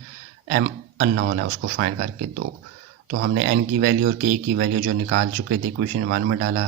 m unknown है उसको फाइंड करके दो। तो हमने एन की वैल्यू और के की वैल्यू जो निकाल चुके थे क्वेश्चन 1 में डाला,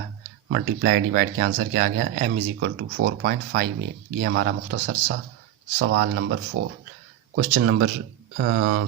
मल्टीप्लाई डिवाइड के आंसर क्या आ गया, एम इज़ इक्वल टू 4.58। ये हमारा मुख्तसर सा सवाल नंबर 4। क्वेश्चन नंबर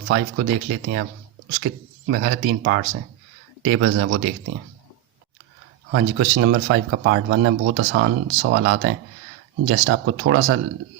5 को देख लेते हैं। अब उसके मेरे ख्याल 3 पार्ट्स हैं, टेबल्स हैं, वो देखते हैं। हाँ जी, क्वेश्चन नंबर 5 का पार्ट 1 है। बहुत आसान सवाल आते हैं, जस्ट आपको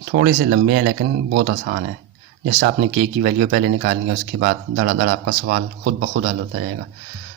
थोड़े से लंबे हैं लेकिन बहुत आसान है। जस्ट आपने के की वैल्यू पहले निकालनी है, उसके बाद धड़ा आपका सवाल खुद ब खुद हल होता जाएगा।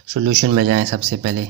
सॉल्यूशन में जाएं सबसे पहले,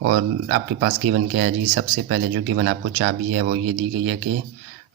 और आपके पास गिवन क्या है जी, सबसे पहले जो गिवन आपको चाबी है वो ये दी गई है कि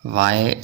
वाई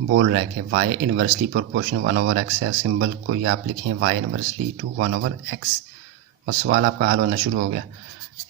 बोल रहा है कि वाई इन्वर्सली प्रोपोर्शनल 1/x है। सिंबल को ये आप लिखें वाई इन्वर्सली टू 1/x। बस सवाल आपका हल होना शुरू हो गया।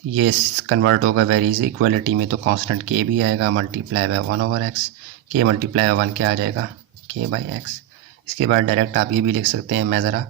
ये कन्वर्ट होगा वेरीज इक्वलिटी में, तो कांस्टेंट के भी आएगा, मल्टीप्लाई बाय 1/x। के मल्टीप्लाई बाय 1 क्या आ जाएगा, के बाई एक्स। इसके बाद डायरेक्ट आप ये भी लिख सकते हैं, मैं ज़रा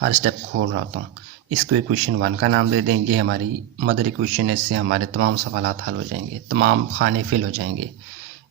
हर स्टेप खोल रहा हूँ। इसको इक्वेशन 1 का नाम दे देंगे, हमारी मदर इक्वेशन है, इससे हमारे तमाम सवालात हल हो जाएंगे, तमाम खाने फिल हो जाएंगे।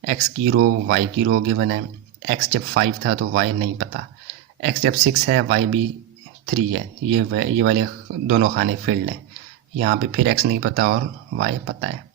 एक्स की रो वाई की रो गिवन है, एक्स जब 5 था तो वाई नहीं पता, एक्स जब 6 है वाई भी 3 है, ये वाले दोनों खाने फिल्ड हैं। यहाँ पे फिर एक्स नहीं पता और वाई पता है।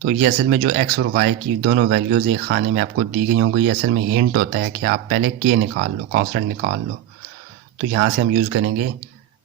तो ये असल में जो एक्स और वाई की दोनों वैल्यूज़ एक खाने में आपको दी गई होंगी, ये असल में हिंट होता है कि आप पहले के निकाल लो, कांस्टेंट निकाल लो। तो यहाँ से हम यूज़ करेंगे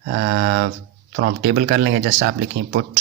फ्रॉम टेबल कर लेंगे। जस्ट आप लिखें put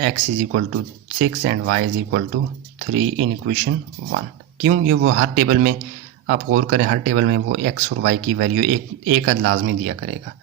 x is equal to 6 and y is equal to 3 in equation 1। क्यों, ये वो हर टेबल में आप गौर करें, हर टेबल में वो एक्स और वाई की वैल्यू एक अद लाजमी दिया करेगा।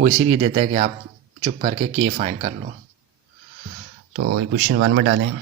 वो इसीलिए देता है कि आप चुप करके के फाइंड कर लो। तो इक्वेशन 1 में डालें,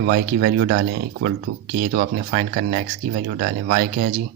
वाई की वैल्यू डालें इक्वल टू के, तो आपने फाइंड करना है एक्स की वैल्यू डालें। वाई क्या है जी,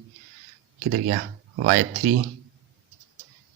किधर गया, वाई 3,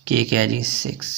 के क्या है जी 6।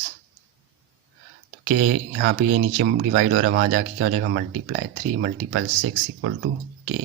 तो के यहाँ पे ये नीचे डिवाइड हो रहा है, वहाँ जाके क्या हो जाएगा मल्टीप्लाई, 3 मल्टीपल 6 इक्वल टू के।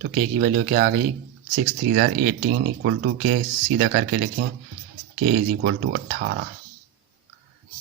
तो के की वैल्यू क्या आ गई, 6 3 18 इक्वल टू के। सीधा करके लिखें के इज़ इक्वल टू 18।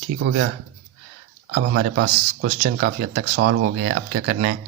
ठीक हो गया। अब हमारे पास क्वेश्चन काफ़ी हद तक सॉल्व हो गया है। अब क्या करना है,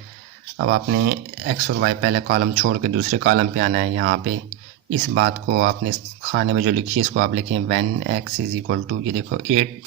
अब आपने एक्स और वाई पहले कॉलम छोड़ के दूसरे कॉलम पे आना है। यहाँ पे इस बात को आपने खाने में जो लिखी है इसको आप लिखें when x is equal to, ये देखो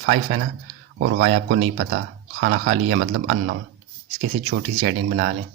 5 है ना, और वाई आपको नहीं पता, खाना खाली है मतलब अननोन। इसके से छोटी सी हेडिंग बना लें।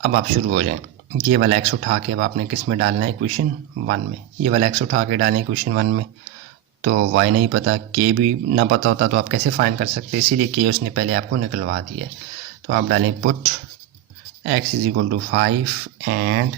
अब आप शुरू हो जाएं। ये वाला एक्स उठा के अब आपने किस में डालना है, इक्वेशन 1 में। ये वाला एक्स उठा के डालें इक्वेशन 1 में। तो वाई नहीं पता, के भी ना पता होता तो आप कैसे फाइंड कर सकते, इसीलिए के उसने पहले आपको निकलवा दिया है। तो आप डालें put x is equal to 5 and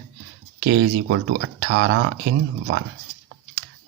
k is equal to 18 in 1।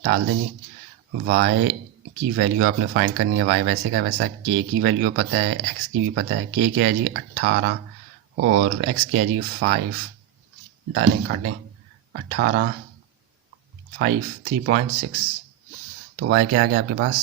डाल दें जी। वाई की वैल्यू आपने फाइंड करनी है, वाई वैसे का वैसा, के की वैल्यू पता है, एक्स की भी पता है। के क्या है जी 18 और एक्स क्या है जी 5। डालें काटें, 18 5 3.6। तो y क्या आ गया आपके पास,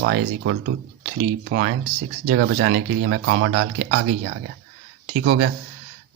y इज़ इक्वल टू 3.6। जगह बचाने के लिए मैं कॉमा डाल के आगे ही आ गया। ठीक हो गया।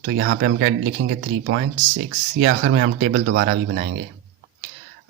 तो यहाँ पे हम क्या लिखेंगे 3.6, या आखिर में हम टेबल दोबारा भी बनाएंगे।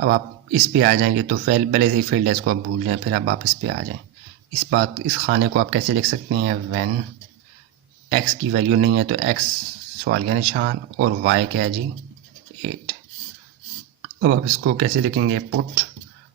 अब आप इस पे आ जाएंगे तो पहले से ही फील्ड है, इसको आप भूल जाएं, फिर अब आप इस पे आ जाएं। इस खाने को आप कैसे लिख सकते हैं, व्हेन x की वैल्यू नहीं है तो x सवालिया निशान और y क्या है जी 8। अब आप इसको कैसे लिखेंगे, पुट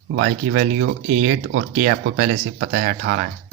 y की वैल्यू 8 और k आपको पहले से पता है 18 है,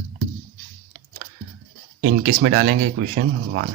इन किस में डालेंगे, इक्वेशन 1।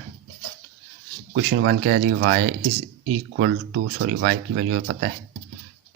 इक्वेशन 1 क्या है जी, y is equal to, sorry y की वैल्यू पता है,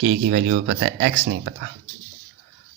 k की वैल्यू पता है, x नहीं पता।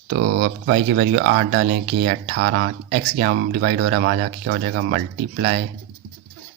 तो अब y की वैल्यू 8 डालें, k 18, x यहाँ डिवाइड हो रहा है, वहाँ जाके क्या हो जाएगा मल्टीप्लाई,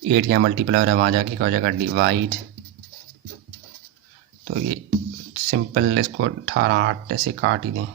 8 यहाँ मल्टीप्लाई हो रहा है, वहाँ जाके क्या हो जाएगा डिवाइड। तो ये सिंपल, इसको 18 8 ऐसे काट ही दें,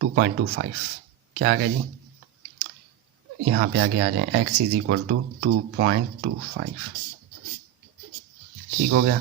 2.25 क्या आ गया जी, यहाँ पे आगे आ जाएं, x इज़ इक्वल टू 2.25। ठीक हो गया।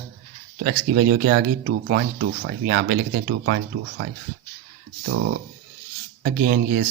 तो x की वैल्यू क्या आ गई 2.25, यहाँ पे लिखते हैं 2.25। तो अगेन ये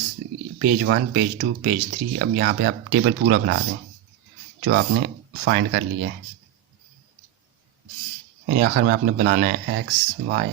पेज 1, पेज 2, पेज 3, अब यहाँ पे आप टेबल पूरा बना दें जो आपने फाइंड कर लिया है। यानी आखिर में आपने बनाना है एक्स वाई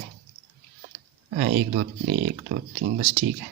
1 2 3, बस ठीक है।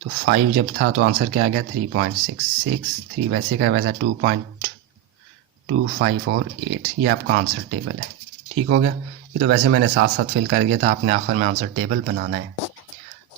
तो 5 जब था तो आंसर क्या आ गया 3.66, 3 वैसे का वैसा 2.25 और 8, ये आपका आंसर टेबल है। ठीक हो गया। ये तो वैसे मैंने साथ साथ फिल कर दिया था, आपने आखिर में आंसर टेबल बनाना है।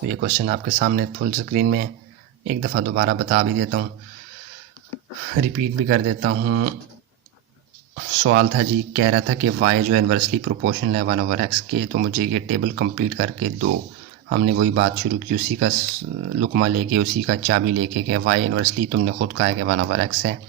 तो ये क्वेश्चन आपके सामने फुल स्क्रीन में एक दफ़ा दोबारा बता भी देता हूँ, रिपीट भी कर देता हूँ। सवाल था जी, कह रहा था कि y जो इन्वर्सली प्रोपोर्शनल है 1/x के, तो मुझे ये टेबल कंप्लीट करके दो। हमने वही बात शुरू की, उसी का लुकमा लेके, उसी का चाबी लेके कि y इन्वर्सली तुमने खुद कहा है कि 1/x है।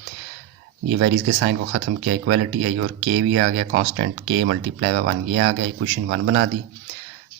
ये वेरीज के साइन को ख़त्म किया, इक्वलिटी आई और k भी आ गया, कांस्टेंट k मल्टीप्लाई बाय 1 ये आ गया, इक्वेशन 1 बना दी।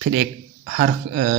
फिर एक हर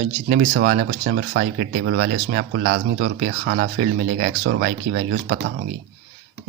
जितने भी सवाल हैं क्वेश्चन नंबर 5 के टेबल वाले, उसमें आपको लाजमी तौर पे खाना फील्ड मिलेगा, x और y की वैल्यूज़ पता होंगी,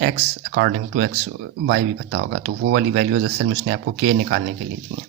x according to x y भी पता होगा। तो वो वाली वैल्यूज़ असल में उसने आपको k निकालने के लिए दी हैं,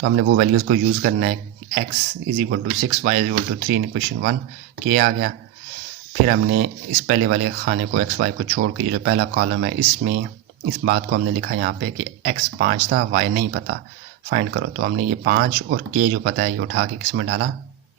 तो हमने वो वैल्यूज़ को यूज़ करना है। x = 6, y = 3 in equation 1, k आ गया। फिर हमने इस पहले वाले खाने को x y को छोड़ के जो पहला कॉलम है इसमें इस बात को हमने लिखा यहाँ पे कि x 5 था, y नहीं पता, फाइंड करो। तो हमने ये 5 और k जो पता है ये उठा के किस में डाला,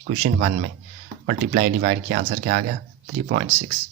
इक्वेशन 1 में, मल्टीप्लाई डिवाइड किया, आंसर क्या आ गया 3.6।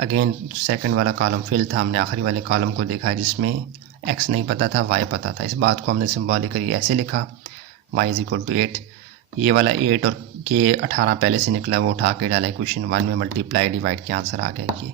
अगेन सेकंड वाला कॉलम फिल था, हमने आखिरी वाले कॉलम को देखा जिसमें x नहीं पता था, y पता था। इस बात को हमने सिंबॉलिकली ऐसे लिखा, y = 8, ये वाला 8 और k 18 पहले से निकला, वो उठा के डाला इक्वेशन 1 में, मल्टीप्लाई डिवाइड किया, आंसर आ गया ये।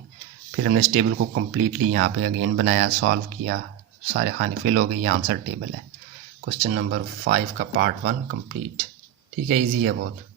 फिर हमने इस टेबल को कम्प्लीटली यहाँ पे अगेन बनाया, सॉल्व किया, सारे खाने फिल हो गए, ये आंसर टेबल है। क्वेश्चन नंबर 5 का पार्ट 1 कंप्लीट। ठीक है, इजी है बहुत।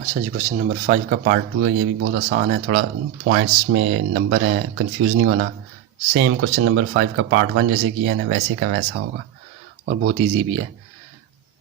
अच्छा जी, क्वेश्चन नंबर 5 का पार्ट 2 है, ये भी बहुत आसान है, थोड़ा पॉइंट्स में नंबर हैं, कंफ्यूज नहीं होना। सेम क्वेश्चन नंबर 5 का पार्ट 1 जैसे किया है ना, वैसे का वैसा होगा और बहुत इजी भी है।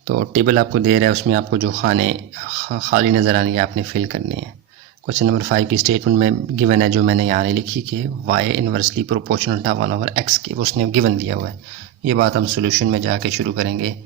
तो टेबल आपको दे रहा है, उसमें आपको जो खाने खाली नज़र आने हैं आपने फिल करने हैं। क्वेश्चन नंबर 5 की स्टेटमेंट में गिवन है, जो मैंने यहाँ लिखी कि y इन्वर्सली प्रोपोर्शनल था 1/x के, वो उसने गिवन दिया हुआ है। ये बात हम सोल्यूशन में जाके शुरू करेंगे।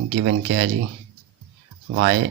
गिवन क्या है जी, y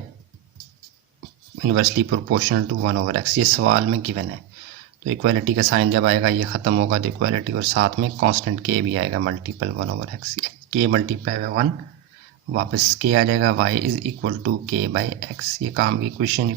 inversely proportional to 1/x, ये सवाल में गिवन है। तो इक्वालिटी का साइन जब आएगा ये ख़त्म होगा तो इक्वालिटी, और साथ में कांस्टेंट k भी आएगा, multiple 1/x, k multiply by 1, वापस k आ जाएगा, y = k/x, ये काम की इक्वेशन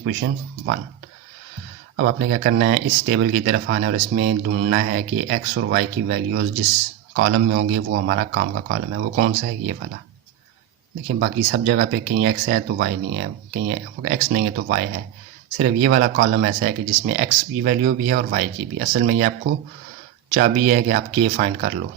1। अब आपने क्या करना है, इस टेबल की तरफ आना है और इसमें ढूंढना है कि x और y की वैल्यूज़ जिस कॉलम में होंगे वो हमारा काम का कॉलम है, वो कौन सा है, ये वाला। देखिए बाकी सब जगह पे कहीं x है तो y नहीं है, कहीं x नहीं है तो y है, सिर्फ ये वाला कॉलम ऐसा है कि जिसमें x की वैल्यू भी है और y की भी। असल में ये आपको चाबी है कि आप k फाइंड कर लो।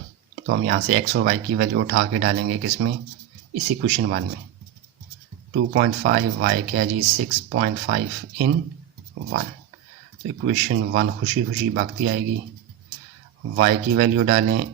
तो हम यहाँ से x और y की वैल्यू उठा के डालेंगे किसमें, इस इक्वेशन 1 में। 2.5, y क्या जी 6.5 इन 1, तो इक्वेशन 1 खुशी खुशी भागती आएगी। y की वैल्यू डालें,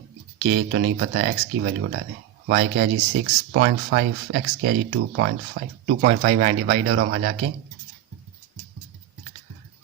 k तो नहीं पता, x की वैल्यू डालें। y क्या है जी 6.5, x क्या है जी 2.5, 2.5 यहाँ डिवाइडर और वहाँ जाके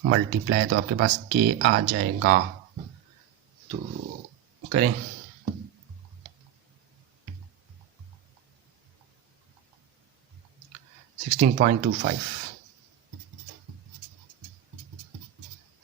मल्टीप्लाई, तो आपके पास k आ जाएगा। तो करें, $16.25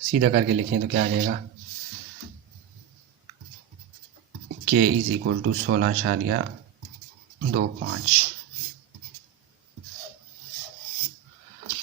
सीधा करके लिखें तो क्या आ जाएगा, k = 16.25।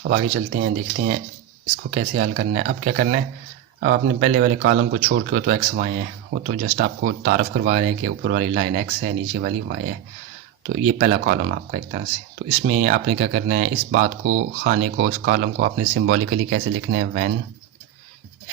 अब आगे चलते हैं, देखते हैं इसको कैसे हल करना है। अब क्या करना है, अब आपने पहले वाले कॉलम को छोड़ के, वो तो x y है, वो तो जस्ट आपको तारफ़ करवा रहे हैं कि ऊपर वाली लाइन x है, नीचे वाली y है। तो ये पहला कॉलम आपका एक तरह से। तो इसमें आपने क्या करना है, इस बात को, खाने को, इस कॉलम को आपने सिम्बॉलिकली कैसे लिखना है, व्हेन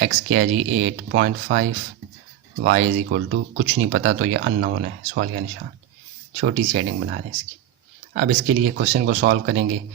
x क्या है जी 8.5, y = कुछ नहीं पता तो ये अननोन है, सवाल का निशान, छोटी सी हेडिंग बना रहे हैं इसकी। अब इसके लिए क्वेश्चन को सॉल्व करेंगे,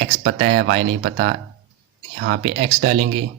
x पता है, y नहीं पता, यहाँ पे x डालेंगे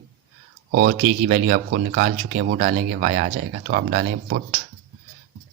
और k की वैल्यू आपको निकाल चुके हैं वो डालेंगे, y आ जाएगा। तो आप डालें पुट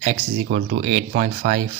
x = 8.5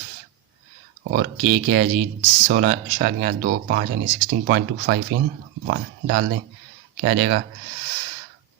और k क्या है जी 16.25 यानी 16.25 इन 1 डाल दें, क्या आ जाएगा,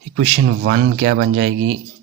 इक्वेशन 1 क्या बन जाएगी,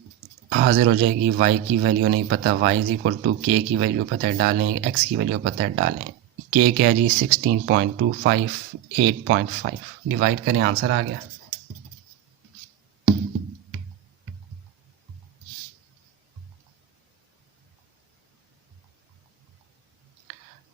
हाजिर हो जाएगी। y की वैल्यू नहीं पता, y = k की वैल्यू पता है, डालें, x की वैल्यू पता है, डालें, के क्या है जी 16.25 8.5 डिवाइड करें आंसर आ गया।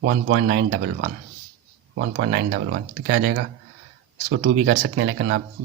One point nine double one तो क्या आ जाएगा, इसको 2 भी कर सकते हैं लेकिन आप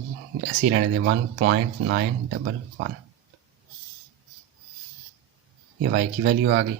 ऐसे ही रहने दें 1.911। ये वाई की वैल्यू आ गई।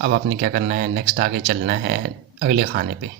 अब आपने क्या करना है, नेक्स्ट आगे चलना है अगले खाने पे,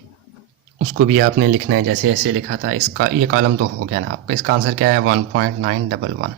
उसको भी आपने लिखना है जैसे ऐसे लिखा था। इसका ये कॉलम तो हो गया ना आपका, इसका आंसर क्या है 1.911।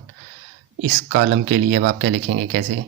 इस कॉलम के लिए अब आप क्या लिखेंगे, कैसे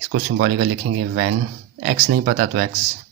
इसको सिंबॉलिकल लिखेंगे, व्हेन एक्स नहीं पता तो एक्स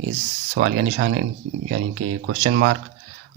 इस सवाल का निशान यानी कि क्वेश्चन मार्क,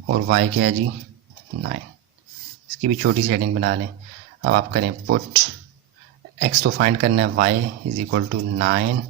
और वाई क्या है जी 9। इसकी भी छोटी सी हेडिंग बना लें। अब आप करें पुट, एक्स तो फाइंड करना है, y is equal to 9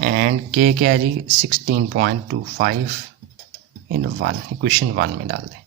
and k क्या है जी 16.25 इन 1 इक्वेशन 1 में डाल दें।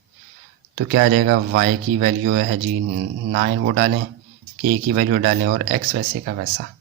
तो क्या आ जाएगा, वाई की वैल्यू है जी 9 वो डालें, के की वैल्यू डालें और एक्स वैसे का वैसा।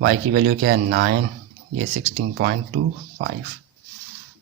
वाई की वैल्यू क्या है 9, ये 16.25।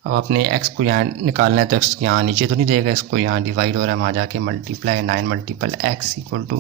अब आपने एक्स को यहाँ निकालना है तो एक्स यहाँ नीचे तो नहीं रहेगा, इसको यहाँ डिवाइड हो रहा है, वहाँ जाके multiply 9 multiple x equal to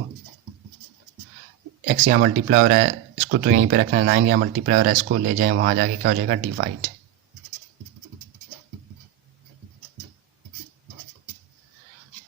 x यहाँ मल्टीप्लाई हो रहा है, इसको तो यहीं पे रखना है, 9 यहाँ मल्टीप्लाई हो रहा है, इसको ले जाएं वहाँ जाके क्या हो जाएगा डिवाइड।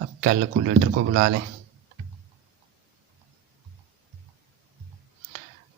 अब कैलकुलेटर को बुला लें,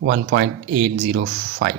1.805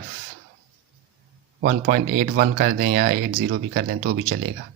1.81 कर दें या 80 भी कर दें तो भी चलेगा।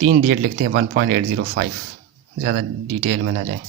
3 डिजिट लिखते हैं 1.805, ज़्यादा डिटेल में ना जाएं।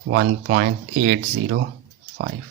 1.805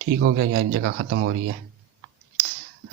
ठीक हो गया, यार जगह ख़त्म हो रही है।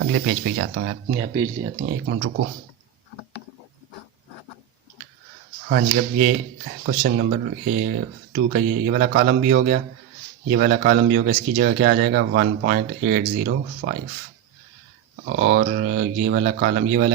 अगले पेज पे जाता हूँ यार, नया पेज ले जाते हैं, 1 मिनट रुको। हाँ जी, अब ये क्वेश्चन नंबर ये 2 का ये वाला कॉलम भी हो गया, ये वाला कॉलम भी हो गया। इसकी जगह क्या आ जाएगा 1.805, और ये वाला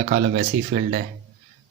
कॉलम वैसे ही फील्ड है,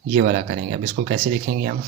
ये वाला करेंगे। अब इसको कैसे लिखेंगे हम,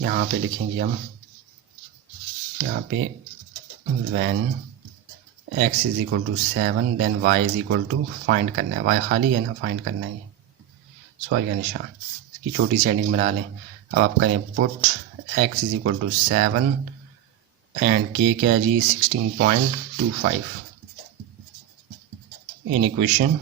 यहाँ पे लिखेंगे हम, यहाँ पे when x is equal to 7 then y is equal to find करना है, y खाली है ना, फाइंड करना है, ये सवाल का निशान। इसकी छोटी सी हेडिंग बना लें। अब आप करें put x is equal to 7 and k क्या है जी 16.25 इन इक्वेशन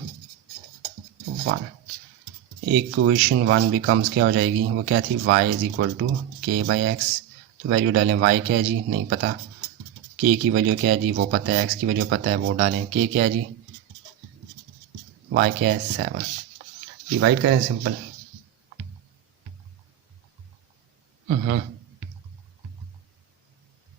1। इक्वेशन 1 बिकम्स क्या हो जाएगी, वो क्या थी, y is equal to k by x. तो वैल्यू डालें, y क्या है जी नहीं पता, k की वैल्यू क्या है जी वो पता है, x की वैल्यू पता है वो डालें, k क्या है जी y क्या है 7। डिवाइड करें सिंपल,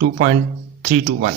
2.321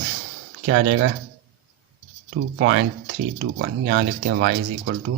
क्या आ जाएगा 2.321। यहाँ लिखते हैं y इज इक्वल टू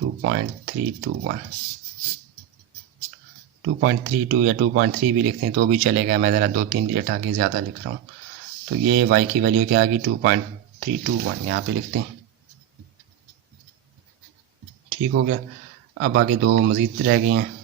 2.321 2.32 या 2.3 भी लिखते हैं तो भी चलेगा, मैं ज़रा 2-3 डिजिट आगे ज़्यादा लिख रहा हूँ। तो ये y की वैल्यू क्या आ गई 2.321, यहाँ पे लिखते हैं। ठीक हो गया। अब आगे 2 मज़ीद रह गए हैं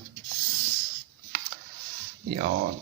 यार,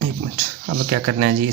1 मिनट। अब क्या करना है जी,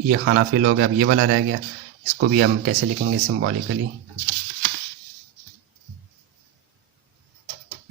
ये खाना फिल हो गया, अब ये वाला रह गया, इसको भी हम कैसे लिखेंगे सिंबॉलिकली,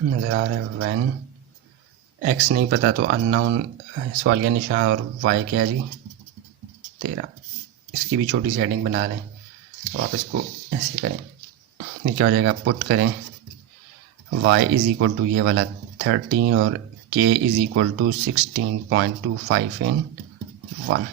नज़र आ रहा है व्हेन एक्स नहीं पता तो अननोन सवालिया निशान और वाई क्या है जी 13। इसकी भी छोटी सी हेडिंग बना लें। तो आप इसको ऐसे करें, ये क्या हो जाएगा, पुट करें y इज़ इक्वल टू ये वाला 13 और k is equal to 16.25 in 1।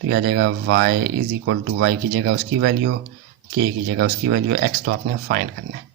तो यह आ जाएगा y is equal to y की जगह उसकी वैल्यू, k की जगह उसकी वैल्यू, x तो आपने फाइंड करना है।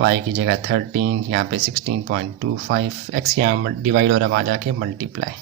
y की जगह 13, यहाँ पे 16.25, x यहाँ डिवाइड हो रहा है वहाँ जाके मल्टीप्लाई।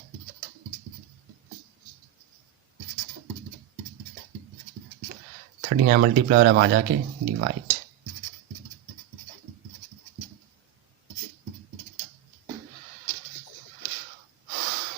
यहाँ मल्टीप्लाई हो रहा है वहाँ जाके डिवाइड।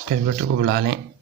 कैलकुलेटर को बुला लें,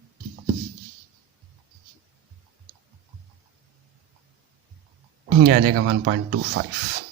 ये आ जाएगा 1.25।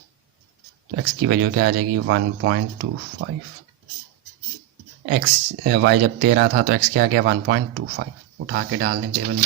तो x की वैल्यू क्या आ जाएगी 1.25। y जब 13 था तो x क्या आ गया 1.25। उठा के डाल दें टेबल में,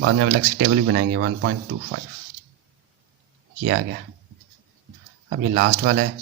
बाद में अलग से टेबल भी बनाएंगे। 1.25 ये आ गया। अब ये लास्ट वाला है,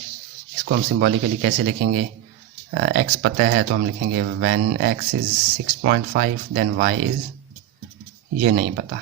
इसको हम सिंबॉलिकली कैसे लिखेंगे? एक्स पता है तो हम लिखेंगे when x is 6.5 then y is, ये नहीं पता,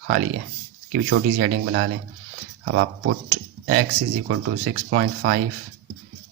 खाली है, इसकी भी छोटी सी हेडिंग बना लें। अब आप put x is equal to 6.5,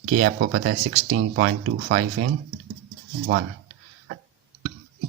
k आपको पता है 16.25 इन 1,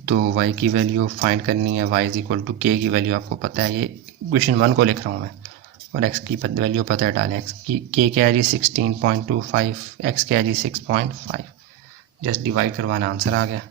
तो वाई की वैल्यू फाइंड करनी है, वाई इज़ इक्वल टू के की वैल्यू आपको पता है, ये क्वेश्चन 1 को लिख रहा हूँ मैं, और एक्स की वैल्यू पता है डालें, एक्स की के क्या है जी 16.25, एक्स क्या है जी 6.5, जस्ट डिवाइड करवाना, आंसर आ गया।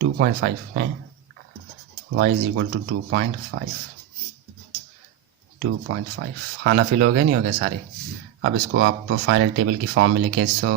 टू 2.5 है, y इज इक्वल टू 2.5 खाना फिल हो गया, नहीं हो गया सारे? अब इसको आप फाइनल टेबल की फॉर्म में लिखें, इसको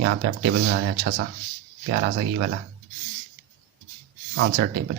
यहाँ पे आप टेबल बना लें, अच्छा सा प्यारा सा ये वाला आंसर टेबल,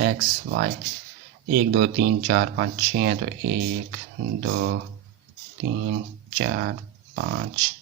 एक्स वाई 1 2 3 4 5 6 है, तो 1 2 3 4 5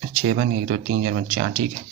6 बन गए, 1 2 3 4 5 4, ठीक है।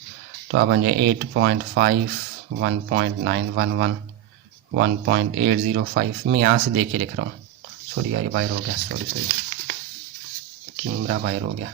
तो अब बन जाए 8.5 1.911 1.805, मैं यहाँ से देख के लिख रहा हूँ, सॉरी यार ये बाहर हो गया, सॉरी कैमरा बाहर हो गया,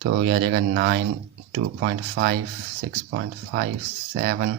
तो यह आ जाएगा 9 2.5 6.5 7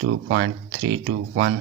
2.321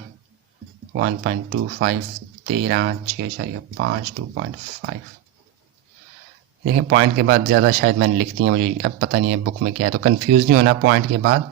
1.25 13 6.5 2.5। देखें पॉइंट के बाद ज़्यादा शायद मैंने लिख दी है, मुझे अब पता नहीं है बुक में क्या है, तो कंफ्यूज नहीं होना, पॉइंट के बाद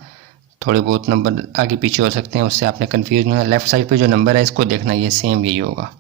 थोड़े बहुत नंबर आगे पीछे हो सकते हैं, उससे आपने कंफ्यूज नहीं होना। लेफ़्ट साइड पे जो नंबर है इसको देखना, ये सेम यही होगा,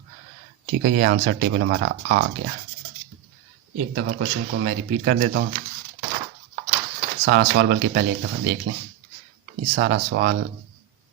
ठीक है। ये आंसर टेबल हमारा आ गया। एक दफ़ा क्वेश्चन को मैं रिपीट कर देता हूँ, सारा सवाल बल्कि पहले एक दफ़ा देख लें। ये सारा सवाल,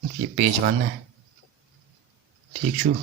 ये पेज 1 है, ठीक छू,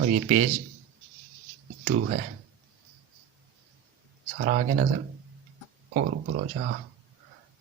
और ये पेज 2 है, सारा आ गया नज़र, और ऊपर हो जा,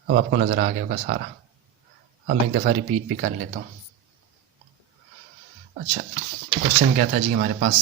अब आपको नज़र आ गया होगा सारा। अब मैं एक दफ़ा रिपीट भी कर लेता हूँ। अच्छा, क्वेश्चन क्या था जी हमारे पास?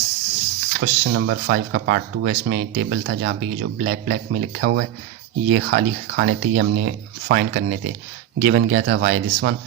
क्वेश्चन नंबर 5 का पार्ट 2 है, इसमें टेबल था जहाँ पे जो ब्लैक में लिखा हुआ है, ये खाली खाने थे, ये हमने फाइंड करने थे। गिवन क्या था? Why this one.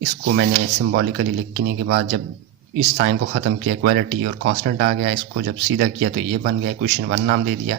इसको मैंने सिंबॉलिकली लिखने के बाद जब इस साइन को ख़त्म किया, इक्वालिटी और कांस्टेंट आ गया, इसको जब सीधा किया तो ये बन गया, क्वेश्चन 1 नाम दे दिया।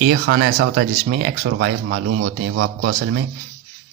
एक खाना ऐसा होता है जिसमें एक्स और वाई मालूम होते हैं, वो आपको असल में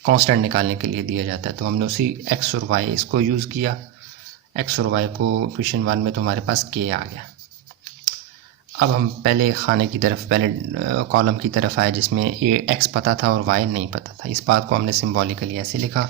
कांस्टेंट निकालने के लिए दिया जाता है, तो हमने उसी एक्स और वाई इसको यूज़ किया, एक्स और वाई को क्वेश्चन 1 में, तो हमारे पास के आ गया। अब हम पहले खाने की तरफ, पहले कॉलम की तरफ आए जिसमें एक्स पता था और वाई नहीं पता था, इस बात को हमने सिंबॉलिकली ऐसे लिखा।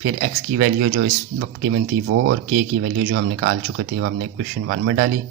फिर एक्स की वैल्यू जो इस वक्त गिवन थी वो, और के की वैल्यू जो हम निकाल चुके थे वो हमने क्वेश्चन 1 में डाली,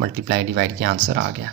मल्टीप्लाई डिवाइड के आंसर आ गया।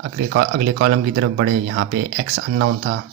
अगले कॉलम की तरफ बढ़े, यहाँ पे एक्स अननोन था,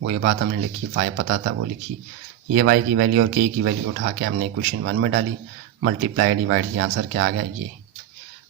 वो ये बात हमने लिखी, वाई पता था वो लिखी, ये वाई की वैल्यू और के की वैल्यू उठा के हमने क्वेश्चन 1 में डाली, मल्टीप्लाई डिवाइड के आंसर क्या आ गया? ये।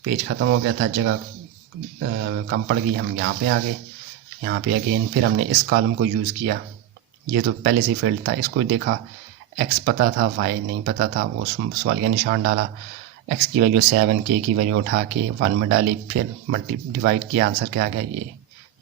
पेज ख़त्म हो गया था, जगह कम पड़ गई, हम यहाँ पे आ गए। यहाँ पे अगेन फिर हमने इस कॉलम को यूज़ किया, ये तो पहले से फील्ड था, इसको देखा, एक्स पता था वाई नहीं पता था, वो सवालिया निशान डाला, एक्स की वैल्यू 7, के की वैल्यू उठा के 1 में डाली, फिर डिवाइड किया, आंसर क्या आ गया?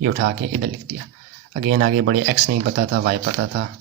ये उठा के इधर लिख दिया। अगेन आगे बढ़े, एक्स नहीं पता था, वाई पता था,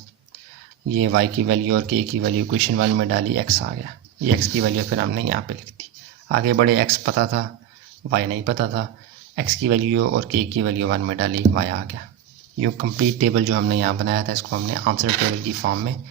ये वाई की वैल्यू और के की वैल्यू क्वेश्चन 1 में डाली, एक्स आ गया, ये एक्स की वैल्यू फिर हमने यहाँ पे लिख दी। आगे बढ़े, एक्स पता था, वाई नहीं पता था, एक्स की वैल्यू और के की वैल्यू 1 में डाली, वाई आ गया। यूँ कंप्लीट टेबल जो हमने यहाँ बनाया था, इसको हमने आंसर टेबल की फॉर्म में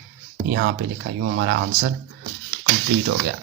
यहाँ पे लिखा, यूँ हमारा आंसर कंप्लीट हो गया।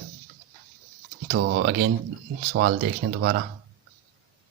तो अगेन सवाल देख लें दोबारा,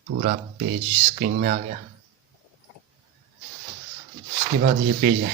पूरा पेज स्क्रीन में आ गया। उसके बाद ये पेज है,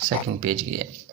सेकंड पेज ये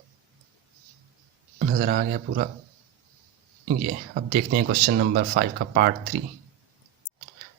नज़र आ गया पूरा ये। अब देखते हैं क्वेश्चन नंबर 5 का पार्ट 3।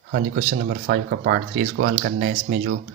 हाँ जी, क्वेश्चन नंबर 5 का पार्ट 3 इसको हल करना है। इसमें जो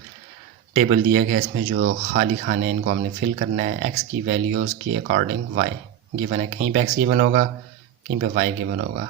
टेबल दिया गया, इसमें जो खाली खाने हैं इनको हमने फिल करना है एक्स की वैल्यूज़ के अकॉर्डिंग वाई गिवन है। कहीं पे एक्स गिवन होगा, कहीं पे वाई गिवन होगा,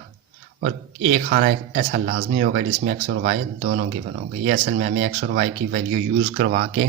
और एक खाना ऐसा लाजमी होगा जिसमें एक्स और वाई दोनों गिवन होंगे। ये असल में हमें एक्स और वाई की वैल्यू यूज़ करवा के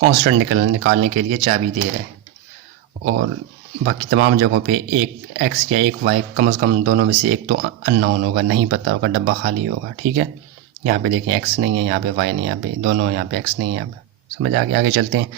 कांस्टेंट निकालने के लिए चाबी दे रहे हैं, और बाकी तमाम जगहों पे एक एक्स या एक वाई, कम से कम दोनों में से एक तो अननोन होगा, नहीं पता होगा, डब्बा खाली होगा, ठीक है। यहाँ पे देखें एक्स नहीं है, यहाँ पे वाई नहीं, यहाँ पे दोनों, यहाँ पे एक्स नहीं है, यहाँ पे समझ आ गया। आगे चलते हैं।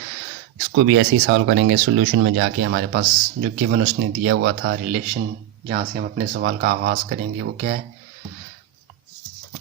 इसको भी ऐसे ही सॉल्व करेंगे। सॉल्यूशन में जाके हमारे पास जो गिवन उसने दिया हुआ था रिलेशन, जहाँ से हम अपने सवाल का आगाज़ करेंगे, वो क्या है।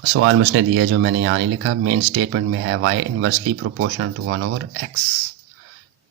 सवाल में उसने दिया है, जो मैंने यहाँ नहीं लिखा, मेन स्टेटमेंट में है y inversely proportional to 1/x।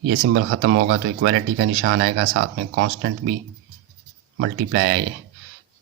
ये सिंबल ख़त्म होगा तो इक्वालिटी का निशान आएगा, साथ में कांस्टेंट भी मल्टीप्लाई है।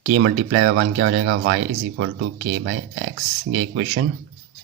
k मल्टीप्लाई बाय 1 क्या हो जाएगा, y is equal to k/x। ये इक्वेशन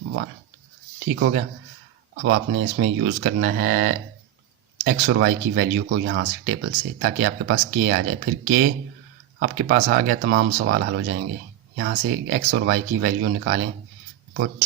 1 ठीक हो गया। अब आपने इसमें यूज़ करना है x और y की वैल्यू को यहाँ से टेबल से, ताकि आपके पास k आ जाए। फिर k आपके पास आ गया, तमाम सवाल हल हो जाएंगे। यहाँ से x और y की वैल्यू निकालें, पुट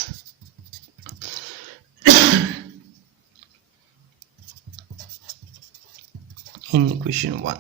इन इक्वेशन 1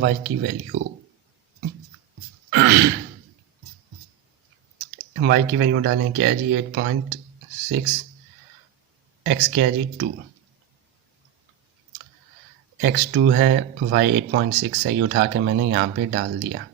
y की वैल्यू y की वैल्यू डालें, क्या है जी 8.6, x क्या है जी 2, x 2 है, y 8.6 है। ये उठा के मैंने यहाँ पे डाल दिया।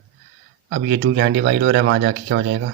अब ये 2 यहाँ डिवाइड हो रहा है, वहाँ जाके क्या हो जाएगा,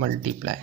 मल्टीप्लाई।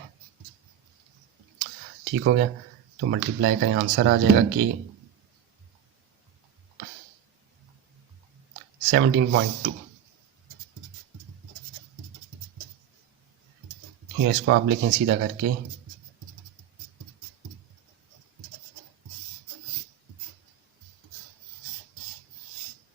ठीक हो गया। तो मल्टीप्लाई करें, आंसर आ जाएगा कि 17.2। ये इसको आप लिखें सीधा करके,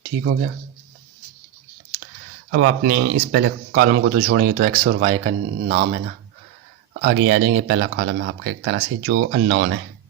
ठीक हो गया। अब आपने इस पहले कॉलम को तो छोड़ेंगे, तो एक्स और वाई का नाम है ना, आगे आ जाएंगे। पहला कॉलम है आपका एक तरह से जो अननोन है।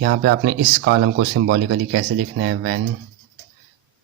यहाँ पे आपने इस कॉलम को सिंबॉलिकली कैसे लिखना है, व्हेन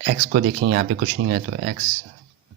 एक्स को देखें, यहाँ पे कुछ नहीं है तो एक्स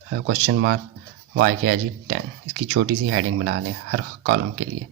क्वेश्चन मार्क, वाई क्या है जी 10। इसकी छोटी सी हेडिंग बना लें हर कॉलम के लिए।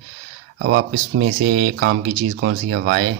अब आप इसमें से काम की चीज़ कौन सी है, वाई।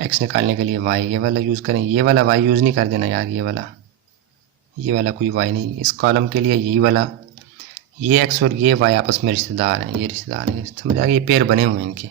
एक्स निकालने के लिए वाई ये वाला यूज़ करें। ये वाला वाई यूज़ नहीं कर देना यार, ये वाला कोई वाई नहीं। इस कॉलम के लिए यही वाला, ये एक्स और ये वाई आपस में रिश्तेदार हैं, ये रिश्तेदार हैं, समझ आ गया। ये पेयर बने हुए हैं इनके,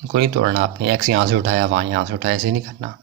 इनको नहीं तोड़ना आपने। एक्स यहाँ से उठाया, वाई यहाँ से उठाया, ऐसे नहीं करना।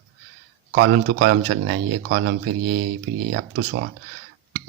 कॉलम टू कॉलम चलना है, ये कॉलम फिर ये up to so on.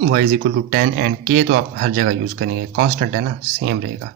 Y is equal to 10 and k तो आप हर जगह यूज़ करेंगे, कांस्टेंट है ना, सेम रहेगा।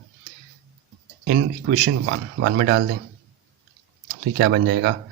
इन इक्वेशन 1 में डाल दें तो क्या बन जाएगा,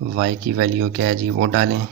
वाई की वैल्यू क्या है जी वो डालें,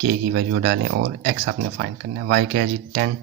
के की वैल्यू डालें, और एक्स आपने फाइंड करना है। वाई क्या है जी 10,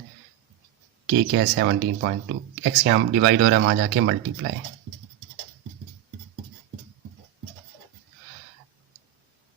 के क्या है 17.2। एक्स यहाँ डिवाइड हो रहा है, वहाँ जाके मल्टीप्लाई।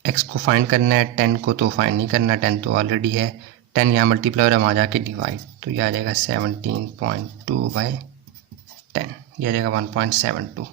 एक्स को फाइंड करना है, 10 को तो फाइंड नहीं करना, 10 तो ऑलरेडी है। 10 यहाँ मल्टीप्लाई हो रहा है, वहाँ जाके डिवाइड, तो ये आ जाएगा 17.2/10, ये आ जाएगा 1.72।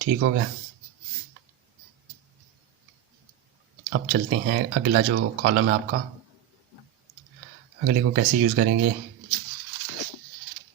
ठीक हो गया। अब चलते हैं अगला जो कॉलम है आपका, अगले को कैसे यूज़ करेंगे।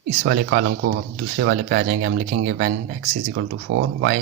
इस वाले कॉलम को अब दूसरे वाले पे आ जाएंगे, हम लिखेंगे when x is equal to 4 y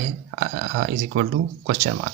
is equal to question mark.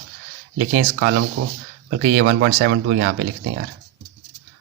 लिखें इस कॉलम को, बल्कि ये 1.72 यहाँ पे लिखते हैं यार,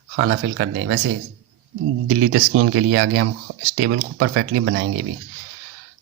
खाना फिल कर दें। वैसे दिल्ली तस्कीन के लिए आगे हम इस टेबल को परफेक्टली बनाएंगे भी।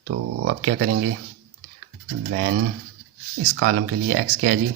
तो अब क्या करेंगे, व्हेन इस कॉलम के लिए x क्या है जी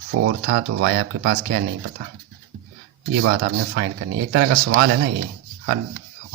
4 था, तो y आपके पास क्या है नहीं पता। ये बात आपने फाइंड करनी है, एक तरह का सवाल है ना, ये हर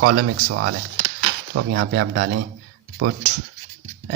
कॉलम एक सवाल है। तो अब यहाँ पे आप डालें put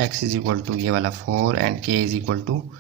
x is equal to ये वाला 4 and k is equal to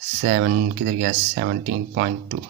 7, किधर गया 17.2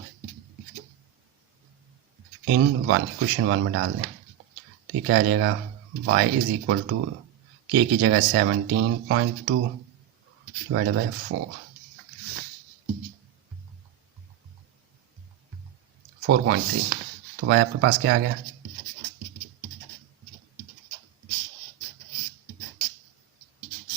इन 1, इक्वेशन 1 में डाल दें। तो ये क्या आ जाएगा, y is equal to k की जगह 17.2 डिवाइडेड बाई 4.3। तो y आपके पास क्या आ गया,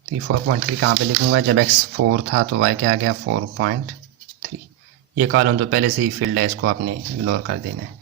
तो ये 4.3 कहाँ पे लिखूँगा, जब x 4 था तो y क्या आ गया 4.3। ये कॉलम तो पहले से ही फिल्ड है, इसको आपने इग्नोर कर देना है,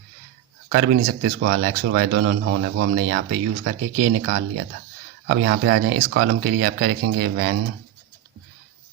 कर भी नहीं सकते इसको हल। x और y दोनों नोन है, वो हमने यहाँ पे यूज़ करके k निकाल लिया था। अब यहाँ पे आ जाएं, इस कॉलम के लिए आप क्या लिखेंगे, व्हेन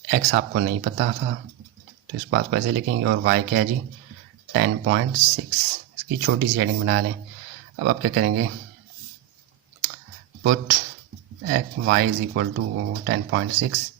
x आपको नहीं पता था तो इस बात को ऐसे लिखेंगे, और y क्या है जी 10.6। इसकी छोटी सी हेडिंग बना लें। अब आप क्या करेंगे, put y is equal to 10.6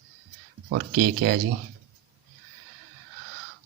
और k क्या है जी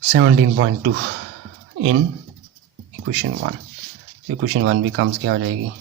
17.2 इन इक्वेशन 1। इक्वेशन 1 बिकम्स क्या हो जाएगी,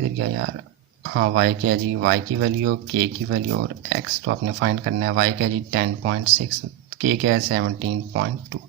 किधर गया यार, हाँ वाई क्या है जी, वाई की वैल्यू, के की वैल्यू और एक्स तो आपने फाइंड करना है। वाई क्या है जी 10.6, के क्या है 17.2,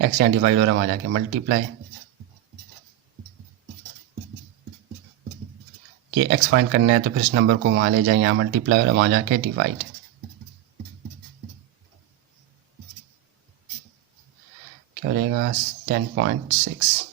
एक्स यहाँ डिवाइड हो रहा है, वहाँ जाके मल्टीप्लाई, के एक्स फाइंड करना है तो फिर इस नंबर को वहाँ ले जाए, यहाँ मल्टीप्लाई और वहाँ जाके डिवाइड। क्या हो जाएगा 10.6,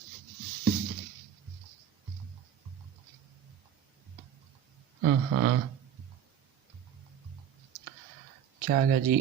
क्या आ गया जी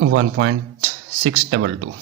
1.622,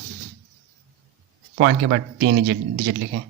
पॉइंट के बाद 3 डिजिट लिखें,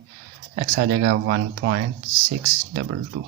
एक्स आ जाएगा 1.622,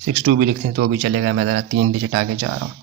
62 भी लिखते हैं तो भी चलेगा, मैं ज़रा 3 डिजिट आगे जा रहा हूँ।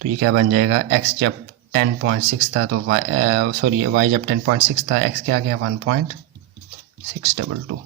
तो ये क्या बन जाएगा, एक्स जब 10.6 था तो वाई जब 10.6 था, एक्स क्या आ गया 1.622।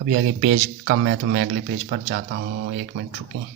अभी आगे पेज कम है तो मैं अगले पेज पर जाता हूँ, 1 मिनट रुकें।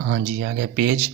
हाँ जी आ गया पेज।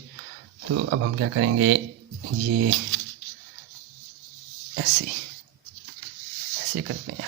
तो अब हम क्या करेंगे, ये ऐसे करते हैं।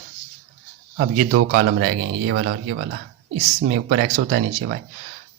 अब ये 2 कॉलम रह गए हैं, ये वाला और ये वाला, इसमें ऊपर एक्स होता है नीचे वाई।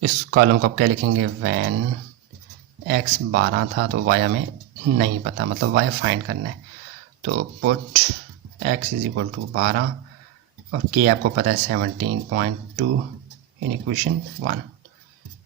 इस कॉलम को अब क्या लिखेंगे, वैन एक्स 12 था तो वाई हमें नहीं पता, मतलब वाई फाइंड करना है। तो put x is equal to 12 और के आपको पता है 17.2 इन इक्वेशन 1।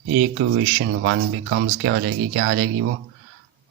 इक्वेशन 1 बिकम्स क्या हो जाएगी, क्या आ जाएगी, वो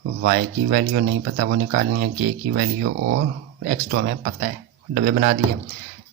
वाई की वैल्यू नहीं पता वो निकालनी है, के की वैल्यू और एक्स तो हमें पता है, डब्बे बना दिए,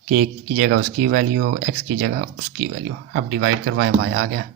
के की जगह उसकी वैल्यू, एक्स की जगह उसकी वैल्यू। अब डिवाइड करवाएं, वाई आ गया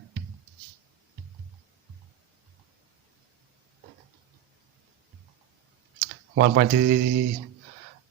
1.3,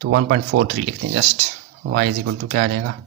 तो 1.43 लिखते हैं just. y is equal to क्या आ जाएगा,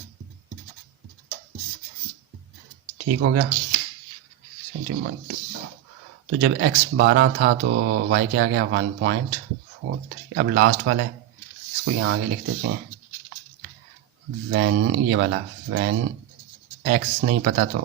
ठीक हो गया सेंटीमीटर। तो जब x 12 था तो y क्या आ गया 1.43। अब लास्ट वाला है, इसको यहाँ आगे लिख देते हैं, वैन ये वाला, वैन x नहीं पता तो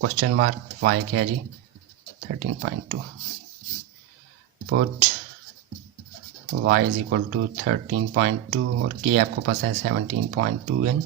क्वेश्चन मार्क, y क्या है जी 13.2, put y is equal to 13.2 और k आपको पता है 17.2 इन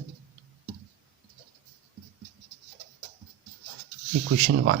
इक्वेशन 1।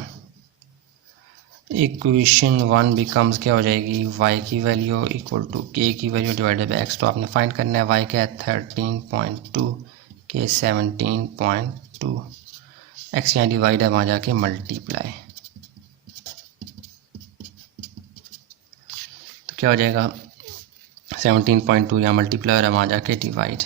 इक्वेशन 1 बिकम्स क्या हो जाएगी, y की वैल्यू इक्वल टू k की वैल्यू डिवाइडेड बाई x। तो आपने फाइंड करना है, y क्या है 13.2, k 17.2, x यहाँ डिवाइड है वहाँ जाके मल्टीप्लाई। तो क्या हो जाएगा 17.2 यहाँ मल्टीप्लाई और वहाँ जाके डिवाइड।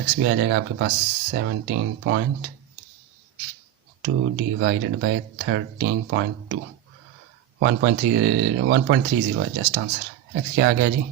एक्स भी आ जाएगा आपके पास 17.2 डिवाइडेड बाई 13.2, 1.30 है जस्ट आंसर। एक्स क्या आ गया जी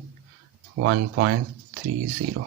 1.30।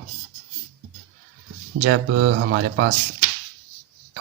जब हमारे पास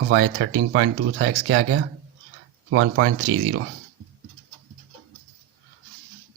y 13.2 था, एक्स क्या आ गया 1.30,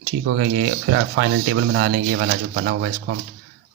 ठीक हो गया। ये फिर आप फाइनल टेबल बना लेंगे, ये वाला जो बना हुआ है इसको हम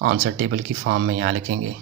आंसर टेबल की फॉर्म में यहाँ लिखेंगे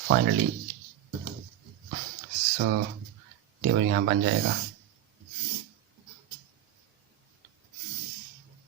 फाइनली। सो टेबल यहाँ बन जाएगा,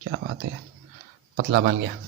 क्या बात है, पतला बन गया।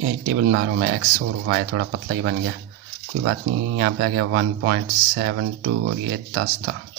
ये टेबल बना रहा हूँ मैं, एक्स और वाई थोड़ा पतला ही बन गया, कोई बात नहीं। यहाँ पे आ गया 1.72 और ये 10 था,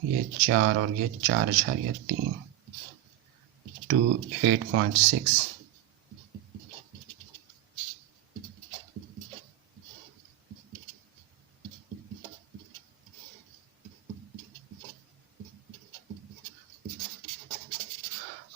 ये 4 और ये 4.3 to 8.6।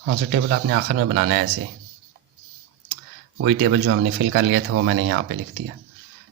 आंसर टेबल आपने आखिर में बनाना है ऐसे, वही टेबल जो हमने फिल कर लिया था वो मैंने यहाँ पे लिख दिया,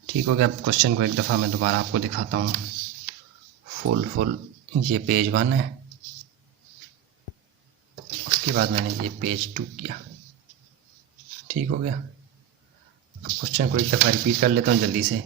ठीक हो गया। अब क्वेश्चन को एक दफ़ा मैं दोबारा आपको दिखाता हूँ फुल। ये पेज 1 है, उसके बाद मैंने ये पेज 2 किया, ठीक हो गया। अब क्वेश्चन को एक दफ़ा रिपीट कर लेता हूँ जल्दी से।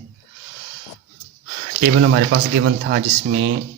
टेबल हमारे पास गिवन था जिसमें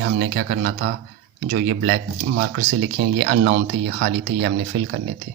हमने क्या करना था, जो ये ब्लैक मार्कर से लिखे हैं ये अननोन थे, ये खाली थे, ये हमने फिल करने थे।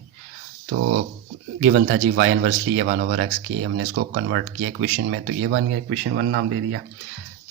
तो गिवन था जी y इनवर्सली ये 1/x के, हमने इसको कन्वर्ट किया इक्वेशन में, तो ये बन गया इक्वेशन 1 नाम दे दिया।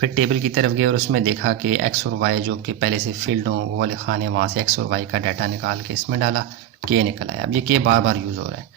फिर टेबल की तरफ गए और उसमें देखा कि एक्स और वाई जो कि पहले से फिल्ड हों वो वाले खाने, वहाँ से एक्स और वाई का डाटा निकाल के इसमें डाला, के निकल आया। अब ये के बार बार यूज़ हो रहा है।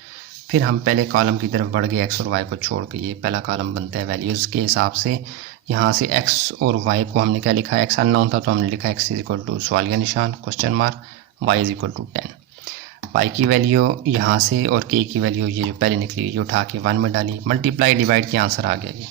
फिर हम पहले कॉलम की तरफ बढ़ गए, एक्स और वाई को छोड़ के। ये पहला कॉलम बनता है वैल्यूज़ के हिसाब से। यहाँ से एक्स और वाई को हमने क्या लिखा, एक्स अननोन था तो हमने लिखा एक्स इज इक्वल टू सवालिया निशान question mark, y is equal to 10। Y की वैल्यू यहाँ से और के की वैल्यू ये जो पहले निकली ये उठा के 1 में डाली, मल्टीप्लाई डिवाइड के आंसर आ गया ये।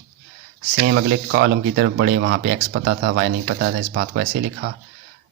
सेम अगले कॉलम की तरफ बढ़े, वहाँ पे एक्स पता था वाई नहीं पता था, इस बात को ऐसे लिखा,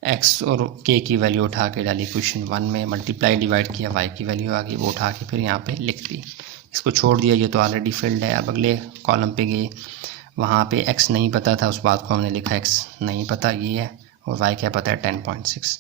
एक्स और के की वैल्यू उठा के डाली क्वेश्चन 1 में, मल्टीप्लाई डिवाइड किया, वाई की वैल्यू आ गई, वो उठा के फिर यहाँ पे लिख दी। इसको छोड़ दिया, ये तो ऑलरेडी फिल्ड है। अब अगले कॉलम पे गए, वहाँ पे एक्स नहीं पता था, उस बात को हमने लिखा एक्स नहीं पता ये है, और वाई क्या पता है 10.6।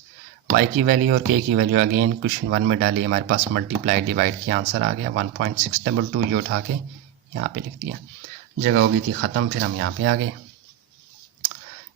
वाई की वैल्यू और के की वैल्यू अगेन क्वेश्चन 1 में डाली, हमारे पास मल्टीप्लाई डिवाइड किया, आंसर आ गया 1.622, ये उठा के यहाँ पे लिख दिया। जगह हो गई थी ख़त्म, फिर हम यहाँ पे आ गए।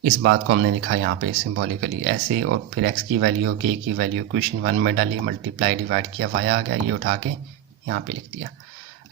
इस बात को हमने लिखा यहाँ पे सिंबॉलिकली ऐसे, और फिर एक्स की वैल्यू के की वैल्यू क्वेश्चन 1 में डाली, मल्टीप्लाई डिवाइड किया, वाई आ गया, ये उठा के यहाँ पे लिख दिया।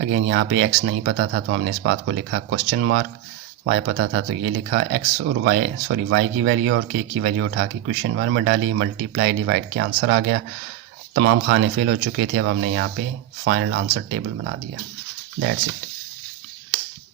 अगेन यहाँ पे एक्स नहीं पता था तो हमने इस बात को लिखा क्वेश्चन मार्क, वाई पता था तो ये लिखा, एक्स और वाई की वैल्यू और के की वैल्यू उठा के क्वेश्चन 1 में डाली, मल्टीप्लाई डिवाइड के आंसर आ गया। तमाम खाने फेल हो चुके थे, अब हमने यहाँ पे फाइनल आंसर टेबल बना दिया। That's it.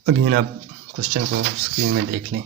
अगेन आप क्वेश्चन को स्क्रीन में देख लें।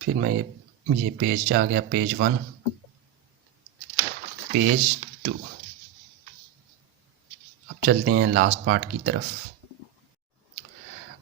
फिर मैं ये पेज आ गया, पेज 1, पेज 2। अब चलते हैं लास्ट पार्ट की तरफ।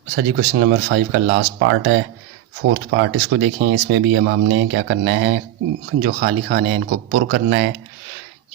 अच्छा जी, क्वेश्चन नंबर 5 का लास्ट पार्ट है, फोर्थ पार्ट। इसको देखें, इसमें भी हमने क्या करना है, जो खाली खाने हैं इनको पुर करना है।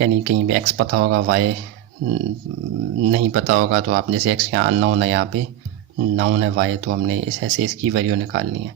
यानी कहीं भी एक्स पता होगा, वाई नहीं पता होगा, तो आप जैसे एक्स यहाँ अननोन है, यहाँ पे नाउन है वाई, तो हमने ऐसे इसकी वैल्यू निकालनी है।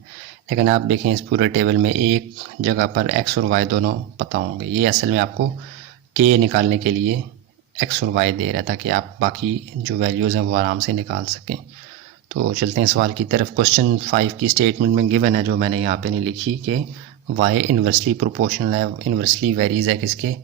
लेकिन आप देखें इस पूरे टेबल में एक जगह पर एक्स और वाई दोनों पता होंगे। ये असल में आपको के निकालने के लिए एक्स और वाई दे रहा था कि आप बाकी जो वैल्यूज़ हैं वो आराम से निकाल सकें। तो चलते हैं सवाल की तरफ। क्वेश्चन 5 की स्टेटमेंट में गिवन है, जो मैंने यहाँ पे नहीं लिखी, कि वाई इन्वर्सली प्रोपोर्शनल है, इन्वर्सली वेरीज है किसके,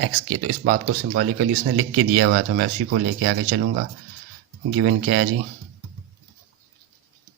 एक्स के। तो इस बात को सिंबॉलिकली उसने लिख के दिया हुआ है, तो मैं उसी को लेके आगे चलूँगा। गिवन क्या है जी,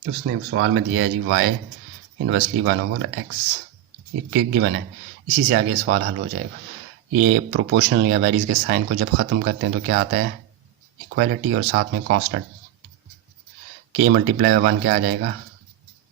उसने सवाल में दिया है जी वाई इन्वर्सली 1/x, ये गिवन है, इसी से आगे सवाल हल हो जाएगा। ये प्रोपोर्शनल या वेरीज के साइन को जब ख़त्म करते हैं तो क्या आता है, इक्वालिटी, और साथ में कांस्टेंट के मल्टीप्लाई बाई 1 क्या आ जाएगा,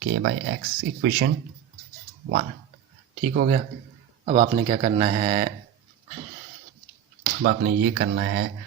के बाई एक्स, इक्वेशन 1। ठीक हो गया। अब आपने क्या करना है, अब आपने ये करना है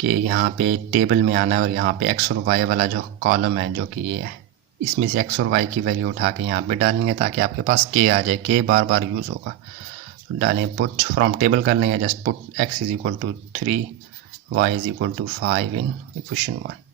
कि यहाँ पे टेबल में आना है, और यहाँ पे एक्स और वाई वाला जो कॉलम है, जो कि ये है, इसमें से एक्स और वाई की वैल्यू उठा के यहाँ पे डालेंगे, ताकि आपके पास के आ जाए। के बार बार यूज़ होगा, तो डालें, पुट फ्रॉम टेबल कर लेंगे, just put x is equal to 3, y is equal to 5 in equation 1।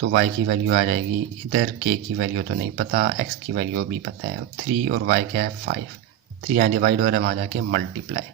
तो y की वैल्यू आ जाएगी इधर, k की वैल्यू तो नहीं पता, x की वैल्यू भी पता है 3, और y क्या है 5। 3 यहाँ डिवाइड हो रहा है, वहाँ जाके multiply,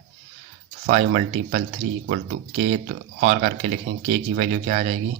5 multiple 3 equal to k। तो और करके लिखेंगे, k की वैल्यू क्या आ जाएगी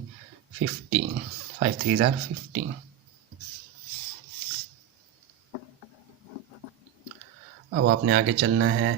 15, 5 3 ज़ार 15। अब आपने आगे चलना है।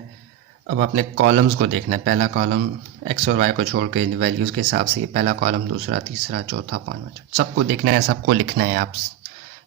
अब आपने कॉलम्स को देखना है। पहला कॉलम एक्स और वाई को छोड़ के वैल्यूज़ के हिसाब से, पहला कॉलम, दूसरा, तीसरा, चौथा, पाँचवा, सबको देखना है, सबको लिखना है। आप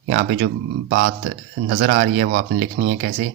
यहाँ पे जो बात नज़र आ रही है वो आपने लिखनी है। कैसे,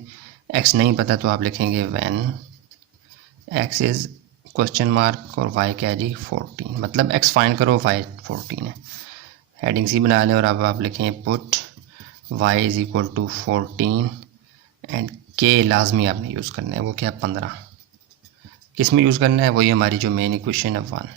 एक्स नहीं पता तो आप लिखेंगे when x is question mark, और वाई क्या है जी 14, मतलब एक्स फाइंड करो, वाई 14 है। हेडिंग सी बना लें, और अब आप लिखें put y is equal to 14 and के लाजमी आपने यूज़ करना है, वो क्या 15। किस में यूज़ करना है, वही हमारी जो मेन इक्वेशन है 1।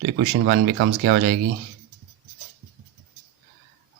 तो इक्वेशन 1 बिकम्स क्या हो जाएगी,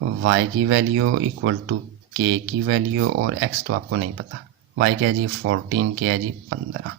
y की वैल्यू इक्वल टू k की वैल्यू, और x तो आपको नहीं पता, y क्या है जी 14, k है जी 15।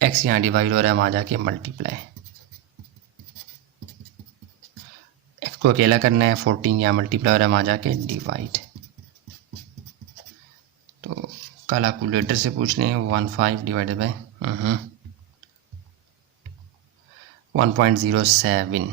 x यहाँ डिवाइड हो रहा है, वहाँ जाके मल्टीप्लाई, x को अकेला करना है, 14 यहाँ मल्टीप्लाई हो रहा है, वहाँ जाके डिवाइड। तो कैलकुलेटर से पूछ लें, 15 डिवाइडेड बाई 1.07,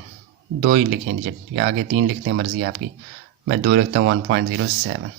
2 ही लिखें डिजिट, या आगे 3 लिखते हैं, मर्ज़ी आपकी। मैं 2 लिखता हूँ 1.07,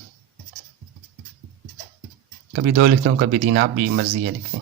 कभी 2 लिखता हूँ कभी 3, आप भी मर्ज़ी है लिखें,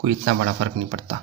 कोई इतना बड़ा फ़र्क नहीं पड़ता।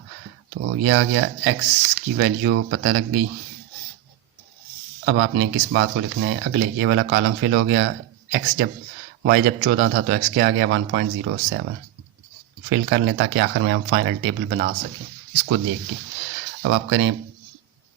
तो ये आ गया, x की वैल्यू पता लग गई। अब आपने किस बात को लिखना है, अगले ये वाला कॉलम फिल हो गया। एक्स जब वाई जब 14 था तो एक्स क्या आ गया 1.07 फिल कर लें ताकि आखिर में हम फाइनल टेबल बना सकें इसको देख के। अब आप करें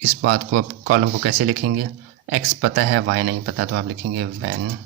इस बात को, अब कॉलम को कैसे लिखेंगे, एक्स पता है वाई नहीं पता, तो आप लिखेंगे when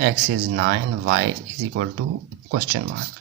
x is 9 y is equal to question mark.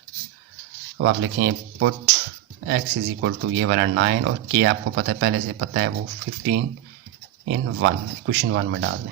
अब आप लिखेंगे put x is equal to ये वाला 9 और के आपको पता है पहले से पता है वो 15 इन 1 इक्वेशन 1 में डाल दें।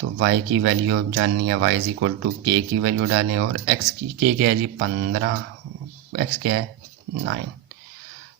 तो y की वैल्यू अब जाननी है, y इज़ इक्वल टू के की वैल्यू डालें और x की, के क्या है जी 15, x क्या है 9,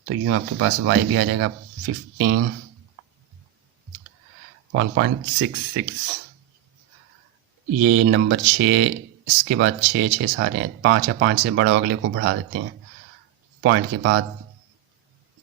तो यूँ आपके पास y भी आ जाएगा 15 1.66। ये नंबर 6, इसके बाद 6 सारे हैं, 5 या 5 से बड़ा अगले को बढ़ा देते हैं पॉइंट के बाद,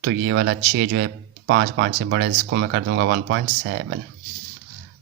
तो ये वाला 6 जो है 5 से बड़ा है, इसको मैं कर दूंगा 1.7,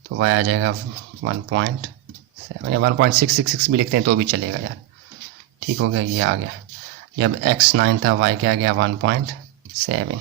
तो y आ जाएगा 1.7 या 1.666 भी लिखते हैं तो भी चलेगा यार, ठीक हो गया। ये आ गया, जब x 9 था y क्या आ गया 1.7।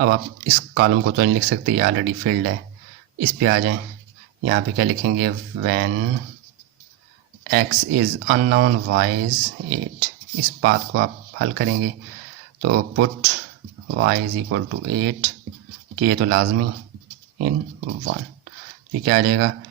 अब आप इस कॉलम को तो नहीं लिख सकते, ये ऑलरेडी फिल्ड है, इस पे आ जाएं। यहाँ पे क्या लिखेंगे, when x is unknown y is 8। इस बात को आप हल करेंगे तो put y is equal to 8, कि ये तो लाजमी इन 1, तो क्या आ जाएगा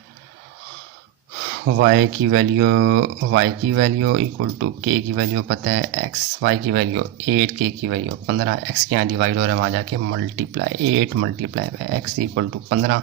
y की वैल्यू इक्वल टू k की वैल्यू पता है x, y की वैल्यू 8, k की वैल्यू 15, x के यहाँ डिवाइड हो रहा है वहाँ जाके multiply 8 multiply by x equal to 15,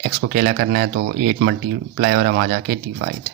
x को अकेला करना है तो 8 मल्टीप्लाई हो रहा है वहाँ जाके डिवाइड,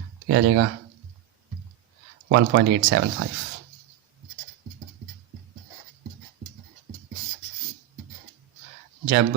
तो क्या आ जाएगा 1.875। जब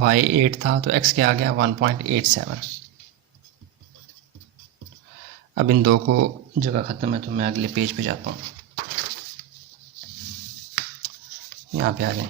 y 8 था तो x क्या आ गया 1.87। अब इन दो को जगह ख़त्म है तो मैं अगले पेज पे जाता हूँ, यहाँ पे आ जाए।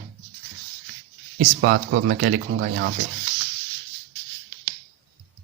इस बात को अब मैं क्या लिखूँगा, यहाँ पे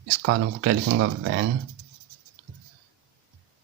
इस कॉलम को क्या लिखूँगा, व्हेन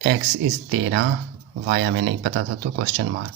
x इज़ 13 y हमें नहीं पता था तो question mark,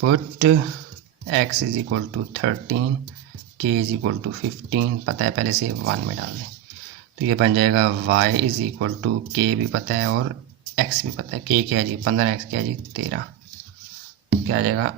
put x is equal to 13, k is equal to 15 पता है पहले से 1 में डाल दें, तो ये बन जाएगा y is equal to k भी पता है और x भी पता है, k क्या है जी 15, x क्या है जी 13, क्या आ जाएगा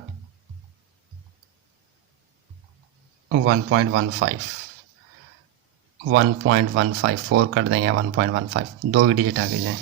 1.15 कर दें या 1.15, दो ही डिजिट आगे जाएं,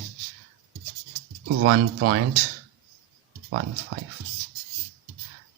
1.15।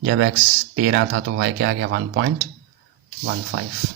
जब x 13 था तो y क्या आ गया 1.15।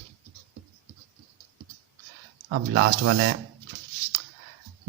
अब लास्ट वाला है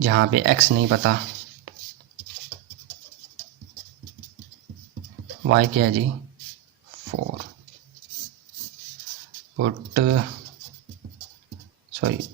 जहाँ पे x नहीं पता, y क्या है जी 4,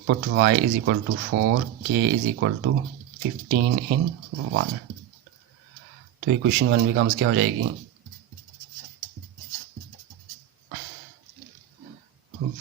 put y is equal to 4, k is equal to 15 in 1, तो इक्वेशन 1 बिकम्स क्या हो जाएगी,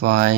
y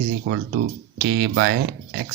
is equal to k by x,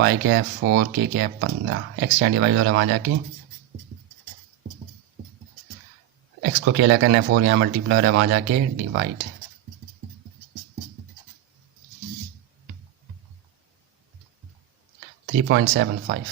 y क्या है 4, k क्या है 15, x यहाँ डिवाइड हो रहा है वहाँ जाके x को अकेला करना है, 4 यहाँ मल्टीप्लाई हो रहा है वहाँ जाके डिवाइड, थ्री 3.75।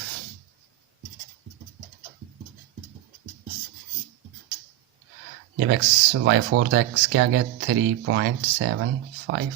जब x y 4 था x क्या आ गया 3.75,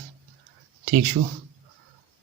ठीक शू।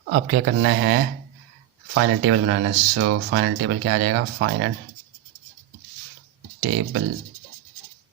अब क्या करना है, फाइनल टेबल बनाना है, सो फाइनल टेबल क्या आ जाएगा, फाइनल टेबल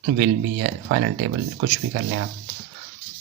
विल बी है, फाइनल टेबल कुछ भी कर लें आप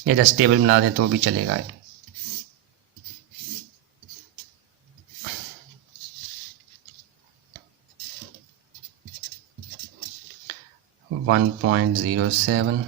या जस्ट टेबल बना दें तो भी चलेगा। 1.07,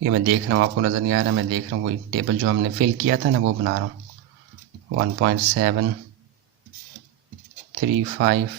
ये मैं देख रहा हूँ, आपको नज़र नहीं आ रहा, मैं देख रहा हूँ वही टेबल जो हमने फिल किया था ना वो बना रहा हूँ। 1.735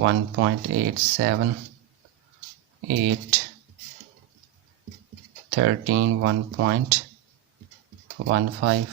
1.87 8 13 1.15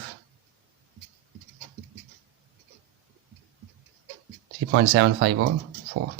3.75 और 4।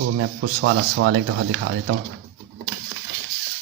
तो मैं आपको सवाल एक दफ़ा दिखा देता हूँ,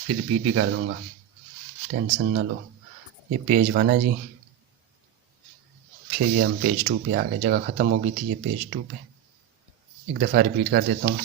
फिर रिपीट भी कर दूँगा, टेंशन ना लो। ये पेज 1 है जी, फिर ये हम पेज 2 पे आ गए, जगह ख़त्म हो गई थी ये पेज 2 पे। एक दफ़ा रिपीट कर देता हूँ।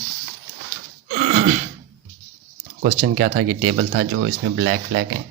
क्वेश्चन क्या था, ये टेबल था जो इसमें ब्लैक हैं,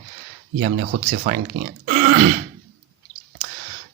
ये हमने ख़ुद से फाइंड किए हैं।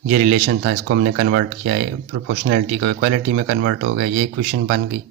ये रिलेशन था, इसको हमने कन्वर्ट किया है, प्रोपोर्शनैलिटी को इक्वालिटी में कन्वर्ट हो गया, ये इक्वेशन बन गई।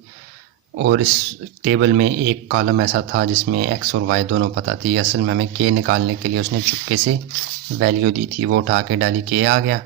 और इस टेबल में एक कॉलम ऐसा था जिसमें एक्स और वाई दोनों पता थी। असल में हमें के निकालने के लिए उसने चुपके से वैल्यू दी थी, वो उठा के डाली, के आ गया।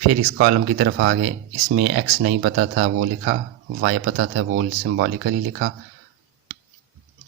फिर इस कॉलम की तरफ आ गए, इसमें एक्स नहीं पता था वो लिखा, वाई पता था वो सिंबॉलिकली लिखा,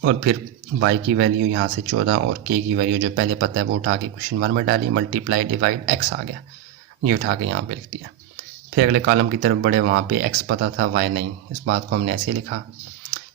और फिर y की वैल्यू यहाँ से 14 और k की वैल्यू जो पहले पता है वो उठा के क्वेश्चन 1 में डाली, मल्टीप्लाई डिवाइड x आ गया, ये उठा के यहाँ पे लिख दिया। फिर अगले कॉलम की तरफ बढ़े, वहाँ पे x पता था y नहीं, इस बात को हमने ऐसे लिखा।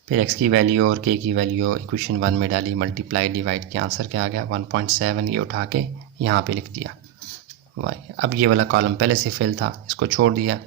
फिर x की वैल्यू और k की वैल्यू इक्वेशन 1 में डाली, मल्टीप्लाई डिवाइड के आंसर क्या आ गया 1.7, ये उठा के यहाँ पर लिख दिया y। अब ये वाला कॉलम पहले से फिल था, इसको छोड़ दिया।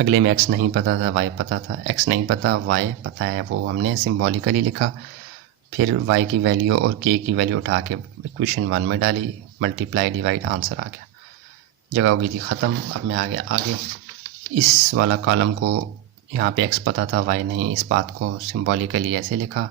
अगले में x नहीं पता था, y पता था, x नहीं पता, y पता है, वो हमने सिंबॉलिकली लिखा। फिर y की वैल्यू और k की वैल्यू उठा के इक्वेशन 1 में डाली, मल्टीप्लाई डिवाइड, आंसर आ गया, जगह हो गई थी ख़त्म। अब मैं आगे इस वाला कॉलम को, यहाँ पे x पता था y नहीं, इस बात को सिंबॉलिकली ऐसे लिखा।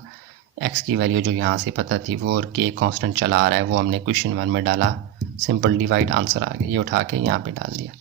x की वैल्यू जो यहाँ से पता थी वो, और k कांस्टेंट चला आ रहा है, वो हमने इक्वेशन 1 में डाला, सिंपल डिवाइड, आंसर आ गया, ये उठा के यहाँ पे डाल दिया।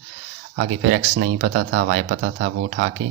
आगे फिर x नहीं पता था, y पता था, वो उठा के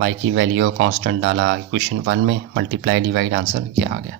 y की वैल्यू कांस्टेंट डाला इक्वेशन 1 में, मल्टीप्लाई डिवाइड, आंसर ये आ गया।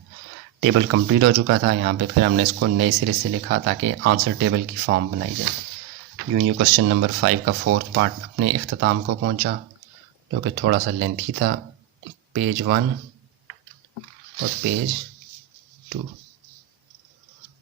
टेबल कंप्लीट हो चुका था। यहाँ पे फिर हमने इसको नए सिरे से लिखा ताकि आंसर टेबल की फॉर्म बनाई जाए। यूँ क्वेश्चन नंबर 5 का 4th पार्ट अपने इख्तिताम को पहुँचा, जो कि थोड़ा सा लेंथी था, पेज 1 और पेज 2।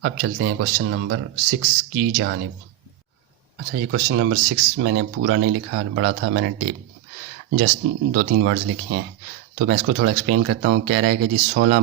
अब चलते हैं क्वेश्चन नंबर 6 की जानिब। अच्छा, ये क्वेश्चन नंबर 6 मैंने पूरा नहीं लिखा, बड़ा था, मैंने जस्ट 2-3 वर्ड्स लिखे हैं, तो मैं इसको थोड़ा एक्सप्लेन करता हूँ। कह रहा है कि जी 16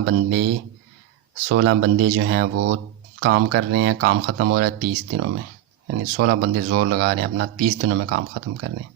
बंदे जो हैं वो काम कर रहे हैं, काम ख़त्म हो रहा है 30 दिनों में, यानी 16 बंदे ज़ोर लगा रहे हैं अपना 30 दिनों में काम ख़त्म कर रहे हैं।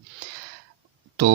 तो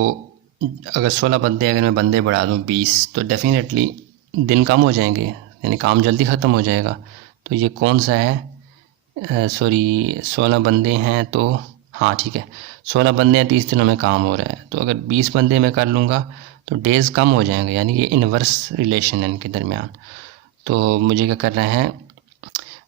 अगर 16 बंदे, अगर मैं बंदे बढ़ा दूँ 20, तो डेफिनेटली दिन कम हो जाएंगे, यानी काम जल्दी ख़त्म हो जाएगा। तो ये कौन सा है, 16 बंदे हैं, तो हाँ ठीक है, 16 बंदे हैं, 30 दिनों में काम हो रहा है। तो अगर 20 बंदे मैं कर लूँगा तो डेज़ कम हो जाएंगे, यानी ये इन्वर्स रिलेशन है इनके दरमियान। तो मुझे क्या करना है,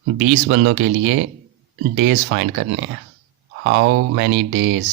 20 बंदों के लिए डेज़ फाइंड करने हैं, हाउ मैनी डेज़।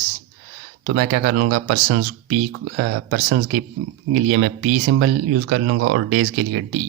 तो मैं क्या कर लूँगा, पर्सनस के लिए मैं P सिंबल यूज़ कर लूँगा और डेज़ के लिए D।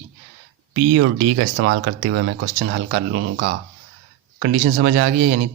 P और D का इस्तेमाल करते हुए मैं क्वेश्चन हल कर लूँगा। कंडीशन समझ आ गई है, यानी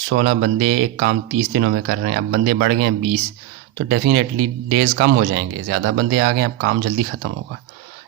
16 बंदे एक काम 30 दिनों में कर रहे हैं, अब बंदे बढ़ गए हैं 20, तो डेफिनेटली डेज़ कम हो जाएंगे, ज़्यादा बंदे आ गए, अब काम जल्दी ख़त्म होगा।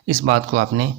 इस बात को आपने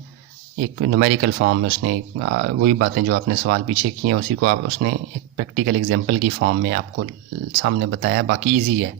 एक न्यूमेरिकल फॉर्म में, उसने वही बातें जो आपने सवाल पीछे किए हैं उसी को आप उसने एक प्रैक्टिकल एग्जांपल की फॉर्म में आपको सामने बताया। बाकी इजी है,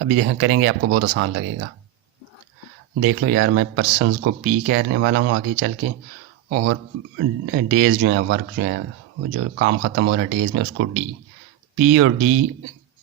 अभी देखें करेंगे आपको बहुत आसान लगेगा। देख लो यार, मैं पर्सनस को P कहने वाला हूँ आगे चल के, और डेज़ जो हैं, वर्क जो है, वो जो काम ख़त्म हो रहा है डेज़ में, उसको D। P और D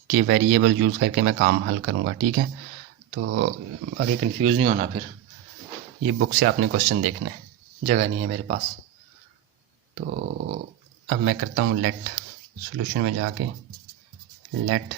के वेरिएबल यूज़ करके मैं काम हल करूँगा, ठीक है। तो आगे कंफ्यूज नहीं होना, फिर ये बुक से आपने क्वेश्चन देखना है, जगह नहीं है मेरे पास। तो अब मैं करता हूँ लेट, सॉल्यूशन में जाके let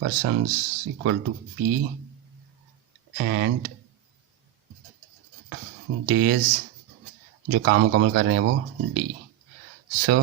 persons equal to P and days जो काम मुकम्मल कर रहे हैं वो D। So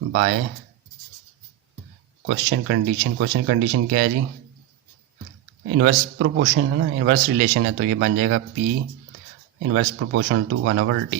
by question condition क्या है जी, इन्वर्स प्रोपोर्शन है ना, इन्वर्स रिलेशन है, तो ये बन जाएगा P inverse proportional to 1/D,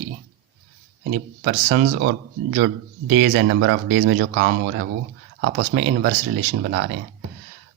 यानी पर्सनस और जो डेज़ है, नंबर ऑफ़ डेज़ में जो काम हो रहा है वो आपस में इन्वर्स रिलेशन बना रहे हैं।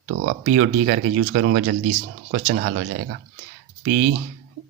तो अब P और D करके यूज़ करूँगा, जल्दी क्वेश्चन हल हो जाएगा। P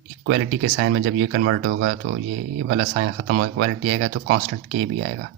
इक्वालिटी के साइन में जब ये कन्वर्ट होगा तो ये वाला साइन ख़त्म हो, इक्वालिटी आएगा तो कांस्टेंट K भी आएगा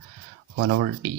1/D,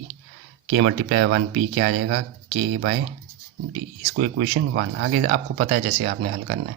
K मल्टीप्लाई 1P क्या आ जाएगा K/D। इसको इक्वेशन 1, आगे आपको पता है जैसे आपने हल करना है।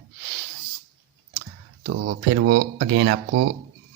तो फिर वो अगेन आपको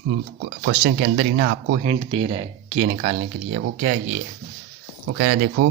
क्वेश्चन के अंदर ही ना आपको हिंट दे रहा है K निकालने के लिए। वो क्या है, ये है, वो कह रहा है देखो,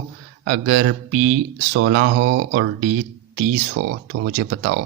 अगर P 16 हो और D 30 हो तो मुझे बताओ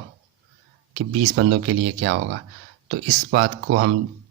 कि 20 बंदों के लिए क्या होगा। तो इस बात को हम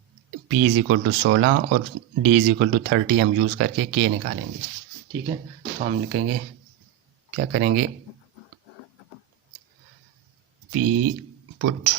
P इज़ इक्वल टू 16 और D इज़ इक्वल टू 30 हम यूज़ करके K निकालेंगे। ठीक है, तो हम लिखेंगे, क्या करेंगे, P put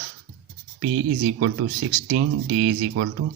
P is equal to 16, D is equal to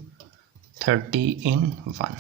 30 in 1।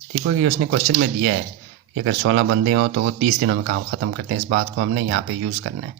ठीक हो, कि उसने क्वेश्चन में दिया है कि अगर 16 बंदे हों तो वो 30 दिनों में काम ख़त्म करते हैं। इस बात को हमने यहाँ पे यूज़ करना है।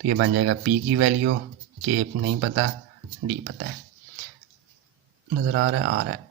तो ये बन जाएगा P की वैल्यू, K नहीं पता, D पता है। नज़र आ रहा है, आ रहा है।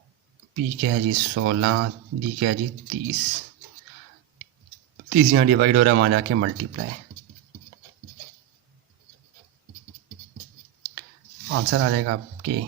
P क्या है जी 16, D क्या है जी 30। 30 यहाँ डिवाइड हो रहा है, वहाँ जाके मल्टीप्लाई, आंसर आ जाएगा आपके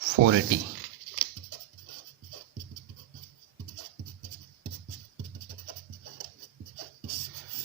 480।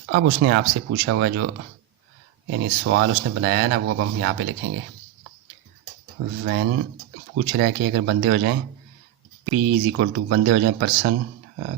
अब उसने आपसे पूछा हुआ जो यानी सवाल उसने बनाया है ना, वो अब हम यहाँ पे लिखेंगे। व्हेन पूछ रहा है कि अगर बंदे हो जाएं, P इज़ इक्वल टू बंदे हो जाएं पर्सन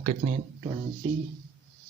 कितने 20,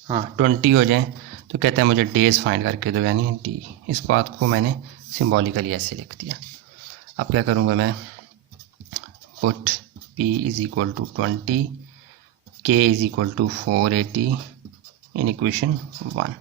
हाँ 20 हो जाएं, तो कहता है मुझे डेज़ फाइंड करके दो, यानी D। इस बात को मैंने सिम्बॉलिकली ऐसे लिख दिया। अब क्या करूँगा मैं, put P is equal to 20, K is equal to 480 in equation 1।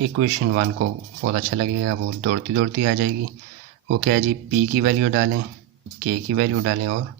Equation 1 को बहुत अच्छा लगेगा, वो दौड़ती दौड़ती आ जाएगी। वो क्या है जी, P की वैल्यू डालें, K की वैल्यू डालें और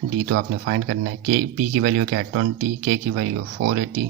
D तो आपने फाइंड करना है। P की वैल्यू क्या है 20, K की वैल्यू 480,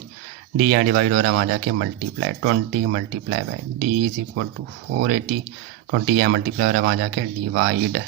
D यहाँ डिवाइड हो रहा है, वहाँ जाके multiply, 20 multiply by D is equal to 480, 20 यहाँ मल्टीप्लाई हो रहा है, वहाँ जाके divide,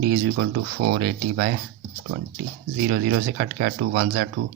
D is equal to 480 by 20। 0 0 से कट गया, 2 1 ज़ार 2,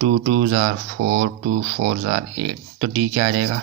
2 2 ज़ार 4, 2 4 ज़ार 8, तो D क्या आ जाएगा,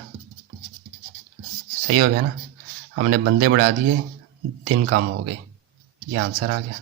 सही हो गया ना। हमने बंदे बढ़ा दिए, दिन कम हो गए, ये आंसर आ गया।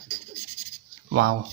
वाह,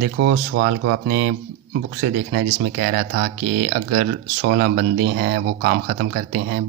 देखो सवाल को आपने बुक से देखना है, जिसमें कह रहा था कि अगर 16 बंदे हैं वो काम ख़त्म करते हैं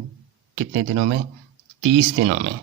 कितने दिनों में, 30 दिनों में।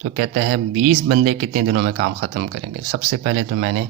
तो कहता है 20 बंदे कितने दिनों में काम ख़त्म करेंगे। सबसे पहले तो मैंने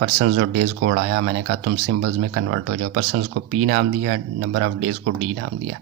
पर्सनस और डेज़ को उड़ाया, मैंने कहा तुम सिंबल्स में कन्वर्ट हो जाओ। पर्सनस को P नाम दिया, नंबर ऑफ़ डेज़ को D नाम दिया।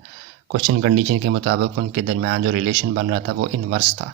क्वेश्चन कंडीशन के मुताबिक उनके दरमियान जो रिलेशन बन रहा था वो इन्वर्स था,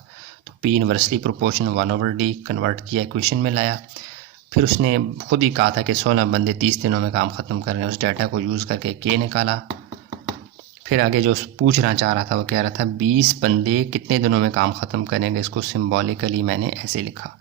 तो P inversely proportion 1/D convert किया, इक्वेशन में लाया। फिर उसने खुद ही कहा था कि 16 बंदे 30 दिनों में काम ख़त्म कर रहे हैं, उस डाटा को यूज़ करके K निकाला। फिर आगे जो पूछना चाह रहा था वो कह रहा था 20 बंदे कितने दिनों में काम ख़त्म करेंगे। इसको सिम्बॉलिकली मैंने ऐसे लिखा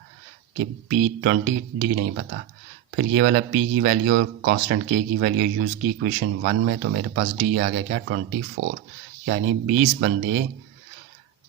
कि P20, D नहीं पता। फिर ये वाला P की वैल्यू और कांस्टेंट K की वैल्यू यूज़ की इक्वेशन 1 में, तो मेरे पास D आ गया क्या 24, यानी 20 बंदे,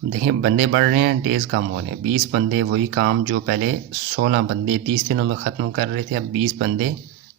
देखिए बंदे बढ़ रहे हैं, डेज़ कम हो रहे हैं। 20 बंदे वही काम जो पहले 16 बंदे 30 दिनों में ख़त्म कर रहे थे, अब 20 बंदे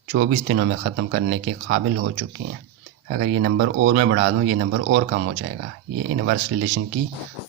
24 दिनों में ख़त्म करने के काबिल हो चुके हैं। अगर ये नंबर और मैं बढ़ा दूँ, ये नंबर और कम हो जाएगा। ये इनवर्स रिलेशन की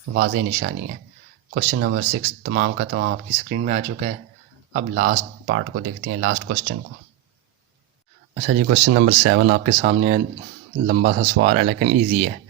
वाज़ेह निशानी है। क्वेश्चन नंबर 6 तमाम का तमाम आपकी स्क्रीन में आ चुका है। अब लास्ट पार्ट को देखते हैं, लास्ट क्वेश्चन को। अच्छा जी, क्वेश्चन नंबर 7 आपके सामने लंबा सा सवाल है लेकिन ईजी है।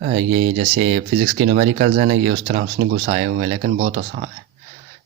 ये जैसे फ़िज़िक्स के न्यूमेरिकल्स हैं ना, ये उस तरह उसने घुसाए हुए हैं, लेकिन बहुत आसान है।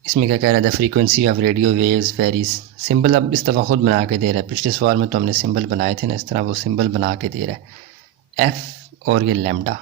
इसमें क्या कह रहा है, the frequency of radio waves varies. Symbol अब इस दफ़ा खुद बना के दे रहा है, पिछले सवाल में तो हमने सिंबल बनाए थे ना, इस तरह वो सिंबल बना के दे रहा है। एफ़ और ये लैम्डा,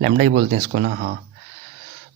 लैम्डा ही बोलते हैं इसको ना, हाँ।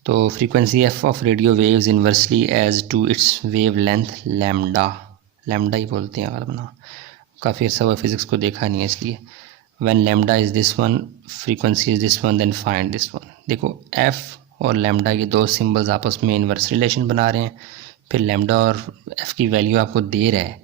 तो frequency F of radio waves inversely as to its wavelength lambda, lambda ही बोलते हैं अगर ना, काफ़ी अर्सा हुआ फ़िज़िक्स को देखा नहीं है इसलिए। when lambda is this one, frequency is this one, then find this one। देखो f और lambda ये दो सिंबल्स आपस में इन्वर्स रिलेशन बना रहे हैं। फिर lambda और f की वैल्यू आपको दे रहा है,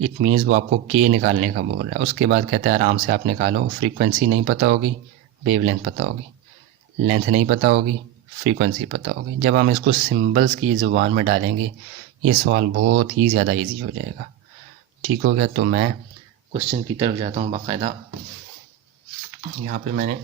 इट मीन्स वो आपको k निकालने का बोल रहा है। उसके बाद कहता है आराम से आप निकालो, फ्रीक्वेंसी नहीं पता होगी, वेव लेंथ पता होगी, लेंथ नहीं पता होगी, फ्रीक्वेंसी पता होगी। जब हम इसको सिंबल्स की ज़ुबान में डालेंगे ये सवाल बहुत ही ज़्यादा ईजी हो जाएगा। ठीक हो गया, तो मैं क्वेश्चन की तरफ जाता हूँ बाकायदा। यहाँ पे मैंने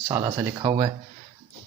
सादा सा लिखा हुआ है,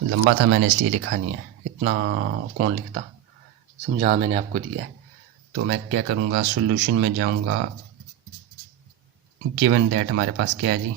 लंबा था मैंने इसलिए लिखा नहीं है, इतना कौन लिखता, समझा मैंने आपको दिया है। तो मैं क्या करूँगा, सॉल्यूशन में जाऊँगा। गिवन दैट हमारे पास क्या है जी,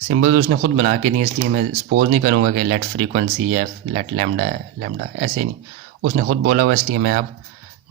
सिंबल्स उसने खुद बना के दिए, इसलिए मैं सपोज नहीं करूँगा कि let frequency f, let lambda है, लैम्डा ऐसे नहीं, उसने खुद बोला हुआ, इसलिए मैं अब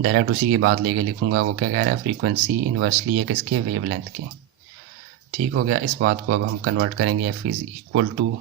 डायरेक्ट उसी की बात लेके लिखूँगा। वो क्या कह रहा है, फ्रीक्वेंसी इन्वर्सली है किसके, वेव लेंथ के। ठीक हो गया। इस बात को अब हम कन्वर्ट करेंगे, एफ इज़ इक्वल टू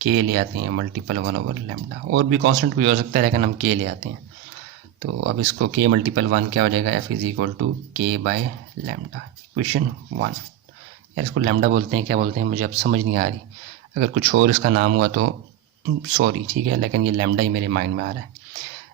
के ले आते हैं मल्टीपल 1/λ। और भी कांस्टेंट कोई हो सकता है लेकिन हम के ले आते हैं। तो अब इसको के मल्टीपल 1 क्या हो जाएगा, एफ इज़ इक्वल टू के बाय लैम्डा, इक्वेशन 1। यार इसको लैम्डा बोलते हैं क्या बोलते हैं मुझे अब समझ नहीं आ रही, अगर कुछ और इसका नाम हुआ तो सॉरी, ठीक है, लेकिन ये लैम्डा ही मेरे माइंड में आ रहा है।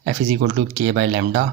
एफ इज़ इक्वल टू के बाय लैम्डा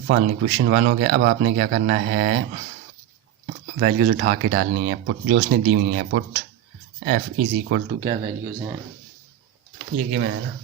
1, इक्वेशन 1 हो गया। अब आपने क्या करना है, वैल्यूज़ उठा के डालनी है, पुट जो उसने दी हुई है, put f is equal to क्या वैल्यूज़ हैं, ये कि मैं है ना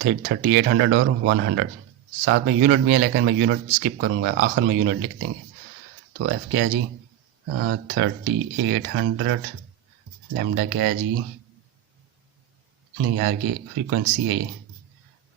3800 और 100, साथ में यूनिट भी है लेकिन मैं यूनिट स्किप करूँगा, आखिर में यूनिट लिख देंगे। तो एफ़ क्या है जी 3800, लैम्डा क्या है जी, नहीं यार की फ्रीक्वेंसी है, ये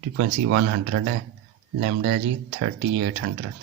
फ्रीक्वेंसी 100 है, लैम्डा है जी 3800,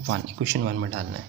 1 इक्वेशन 1 में डालना है।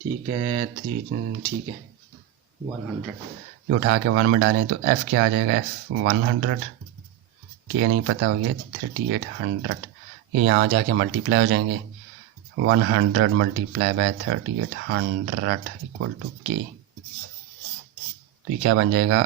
ठीक है, ठीक है 100 ये उठा के 1 में डालें तो एफ़ क्या आ जाएगा, एफ़ 100, के नहीं पता हो गया 3800, ये यहाँ जाके मल्टीप्लाई हो जाएंगे, 100 मल्टीप्लाई बाय 3800 इक्वल टू के। तो ये क्या बन जाएगा,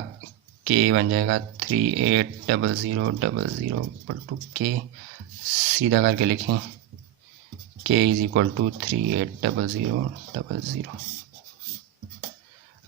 के बन जाएगा 380000 इक्वल टू के, सीधा करके लिखें के इज़ इक्वल टू 380000।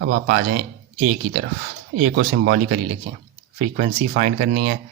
अब आप आ जाएं ए की तरफ, ए को सिम्बॉलिकली लिखें, फ्रीक्वेंसी फाइंड करनी है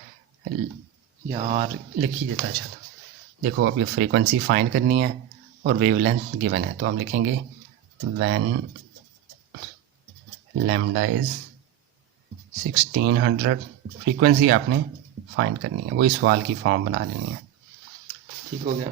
यार, लिख ही देता अच्छा था। देखो अब ये फ्रीक्वेंसी फाइंड करनी है और वेवलेंथ गिवन है, तो हम लिखेंगे व्हेन लैम्डा इज़ 1600, फ्रीक्वेंसी आपने फाइंड करनी है, वही सवाल की फॉर्म बना लेनी है। ठीक हो गया।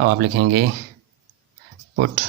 अब आप लिखेंगे put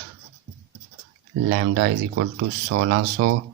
lambda is equal to 1600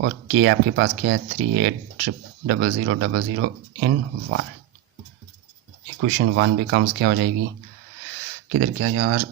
और के आपके पास क्या है 380000 इन 1, इक्वेशन 1 बिकम्स क्या हो जाएगी, किधर क्या यार,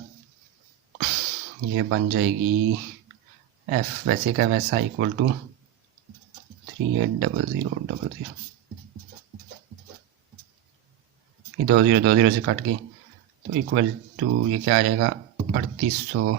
ये बन जाएगी एफ वैसे का वैसा इक्वल टू 380000, ये 20 से कट के, तो इक्वल टू ये क्या आ जाएगा 3800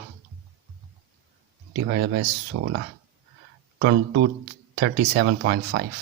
डिवाइडेड बाय 16, 237.5,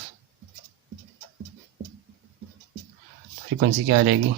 फ्रीक्वेंसी क्या आ जाएगी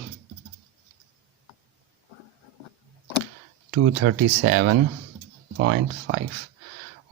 237.5,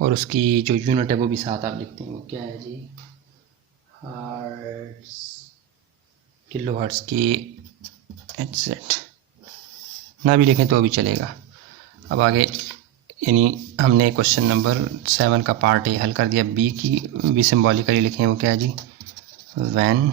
और उसकी जो यूनिट है वो भी साथ आप लिखते हैं, वो क्या है जी हर्ट्स, किलो हर्ट्स की एटसेट, ना भी लिखें तो भी चलेगा। अब आगे यानी हमने क्वेश्चन नंबर 7 का पार्ट ए हल कर दिया, बी की भी सिम्बॉलिकली लिखें, वो क्या है जी व्हेन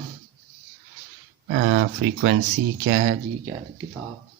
फ्रीक्वेंसी क्या है जी, क्या है किताब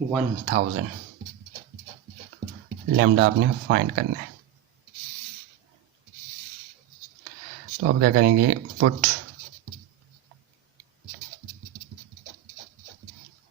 1000, लैम्डा आपने फाइंड करना है। तो अब क्या करेंगे, पुट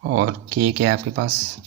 और के क्या है आपके पास,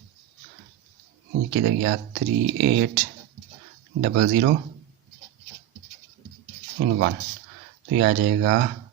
ये किधर गया 3800 इन 1, तो ये आ जाएगा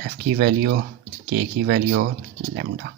एफ़ की वैल्यू, के की वैल्यू और लैम्डा,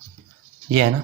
ये है ना,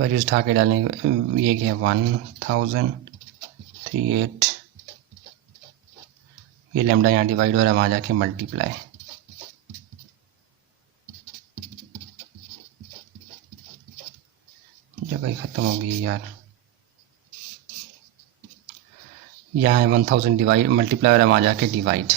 वैल्यूज उठा के डालेंगे, ये क्या है 1000 ये लैम्डा यहाँ डिवाइड हो रहा है, वहाँ जाके मल्टीप्लाई, जगह ही ख़त्म हो गई यार, यहाँ है 1000 डिवाइड मल्टीप्लाई हो रहा है, वहाँ जाके डिवाइड,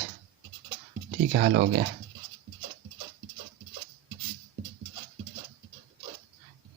ठीक है हल हो गया।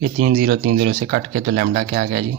ये 30 से कट के, तो लैम्डा क्या आ गया जी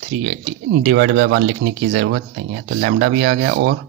380, डिवाइड बाय 1 लिखने की ज़रूरत नहीं है, तो लैम्डा भी आ गया और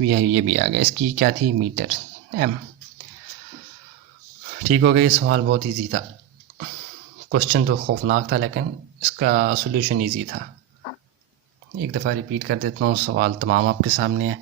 ये भी आ गया, इसकी क्या थी मीटर एम। ठीक हो गया, ये सवाल बहुत इजी था, क्वेश्चन तो खौफनाक था लेकिन इसका सॉल्यूशन इजी था। एक दफ़ा रिपीट कर देता हूँ, सवाल तमाम आपके सामने है।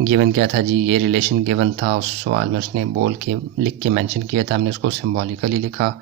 गिवन क्या था जी, ये रिलेशन गिवन था, उस सवाल में उसने बोल के लिख के मेंशन किया था, हमने उसको सिम्बॉलिकली लिखा,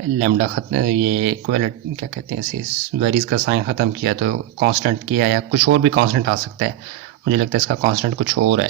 लैम्डा ये इक्वल क्या कहते हैं इसे वेरीज का साइन ख़त्म किया तो कांस्टेंट किया, या कुछ और भी कांस्टेंट आ सकता है, मुझे लगता है इसका कांस्टेंट कुछ और है,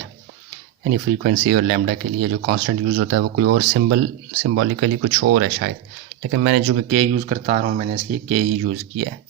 यानी फ्रीक्वेंसी और लैम्डा के लिए जो कांस्टेंट यूज़ होता है वो कोई और सिंबॉलिकली कुछ और है शायद, लेकिन मैंने जो के यूज़ करता आ रहा हूँ मैंने इसलिए के ही यूज़ किया है।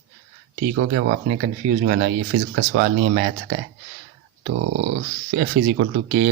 ठीक हो गया, वो आपने कन्फ्यूज़ नहीं होना, ये फिज़िक्स का सवाल नहीं है, मैथ का है। तो एफ इज़ इक्वल टू के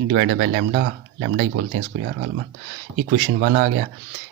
डिवाइडेड बाई लैम्डा, लैम्डा ही बोलते हैं इसको यार गालमन। इक्वेशन 1 आ गया।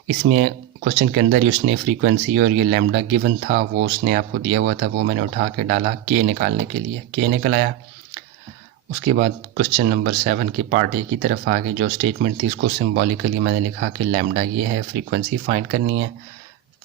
इसमें क्वेश्चन के अंदर ही उसने फ्रीक्वेंसी और ये लैम्डा गिवन था वो उसने आपको दिया हुआ था, वो मैंने उठा के डाला के निकालने के लिए, के निकल आया। उसके बाद क्वेश्चन नंबर 7 के पार्ट ए की तरफ आ गए। जो स्टेटमेंट थी उसको सिंबॉलिकली मैंने लिखा कि लैम्डा ये है, फ्रीक्वेंसी फाइंड करनी है,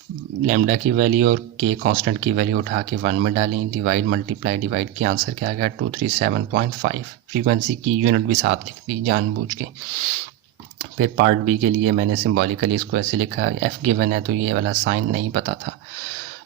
लैम्डा की वैल्यू और के कांस्टेंट की वैल्यू उठा के 1 में डाली, डिवाइड मल्टीप्लाई डिवाइड के आंसर क्या आ गया 237.5। फ्रीक्वेंसी की यूनिट भी साथ लिख दी जानबूझ के। फिर पार्ट बी के लिए मैंने सिंबॉलिकली इसको ऐसे लिखा, एफ़ गिवन है तो ये वाला साइन नहीं पता था,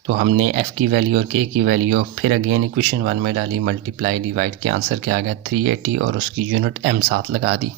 तो हमने एफ़ की वैल्यू और के की वैल्यू फिर अगेन इक्वेशन 1 में डाली, मल्टीप्लाई डिवाइड के आंसर क्या आ गया 380 और उसकी यूनिट एम साथ लगा दी।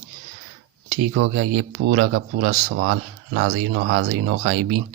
ठीक हो गया, ये पूरा का पूरा सवाल नाज़रीन व हाज़रीन व गायबीन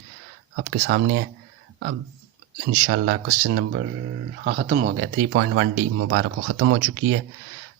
आपके सामने है। अब इंशाल्लाह क्वेश्चन नंबर ख़त्म हो गया, 3.1 डी मुबारक को ख़त्म हो चुकी है।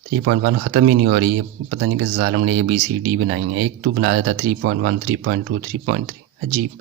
3.1 ख़त्म ही नहीं हो रही है, पता नहीं किस ज़ालिम ने ABCD बनाई है, एक तो बना देता 3.1 3.2 3.3, अजीब।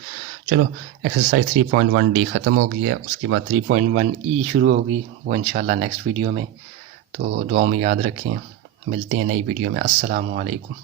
चलो एक्सरसाइज 3.1 डी ख़त्म हो गई है, उसके बाद 3.1 ई शुरू होगी, वो इंशाल्लाह नेक्स्ट वीडियो में। तो दुआ में याद रखें, मिलते हैं नई वीडियो में। अस्सलामु अलैकुम।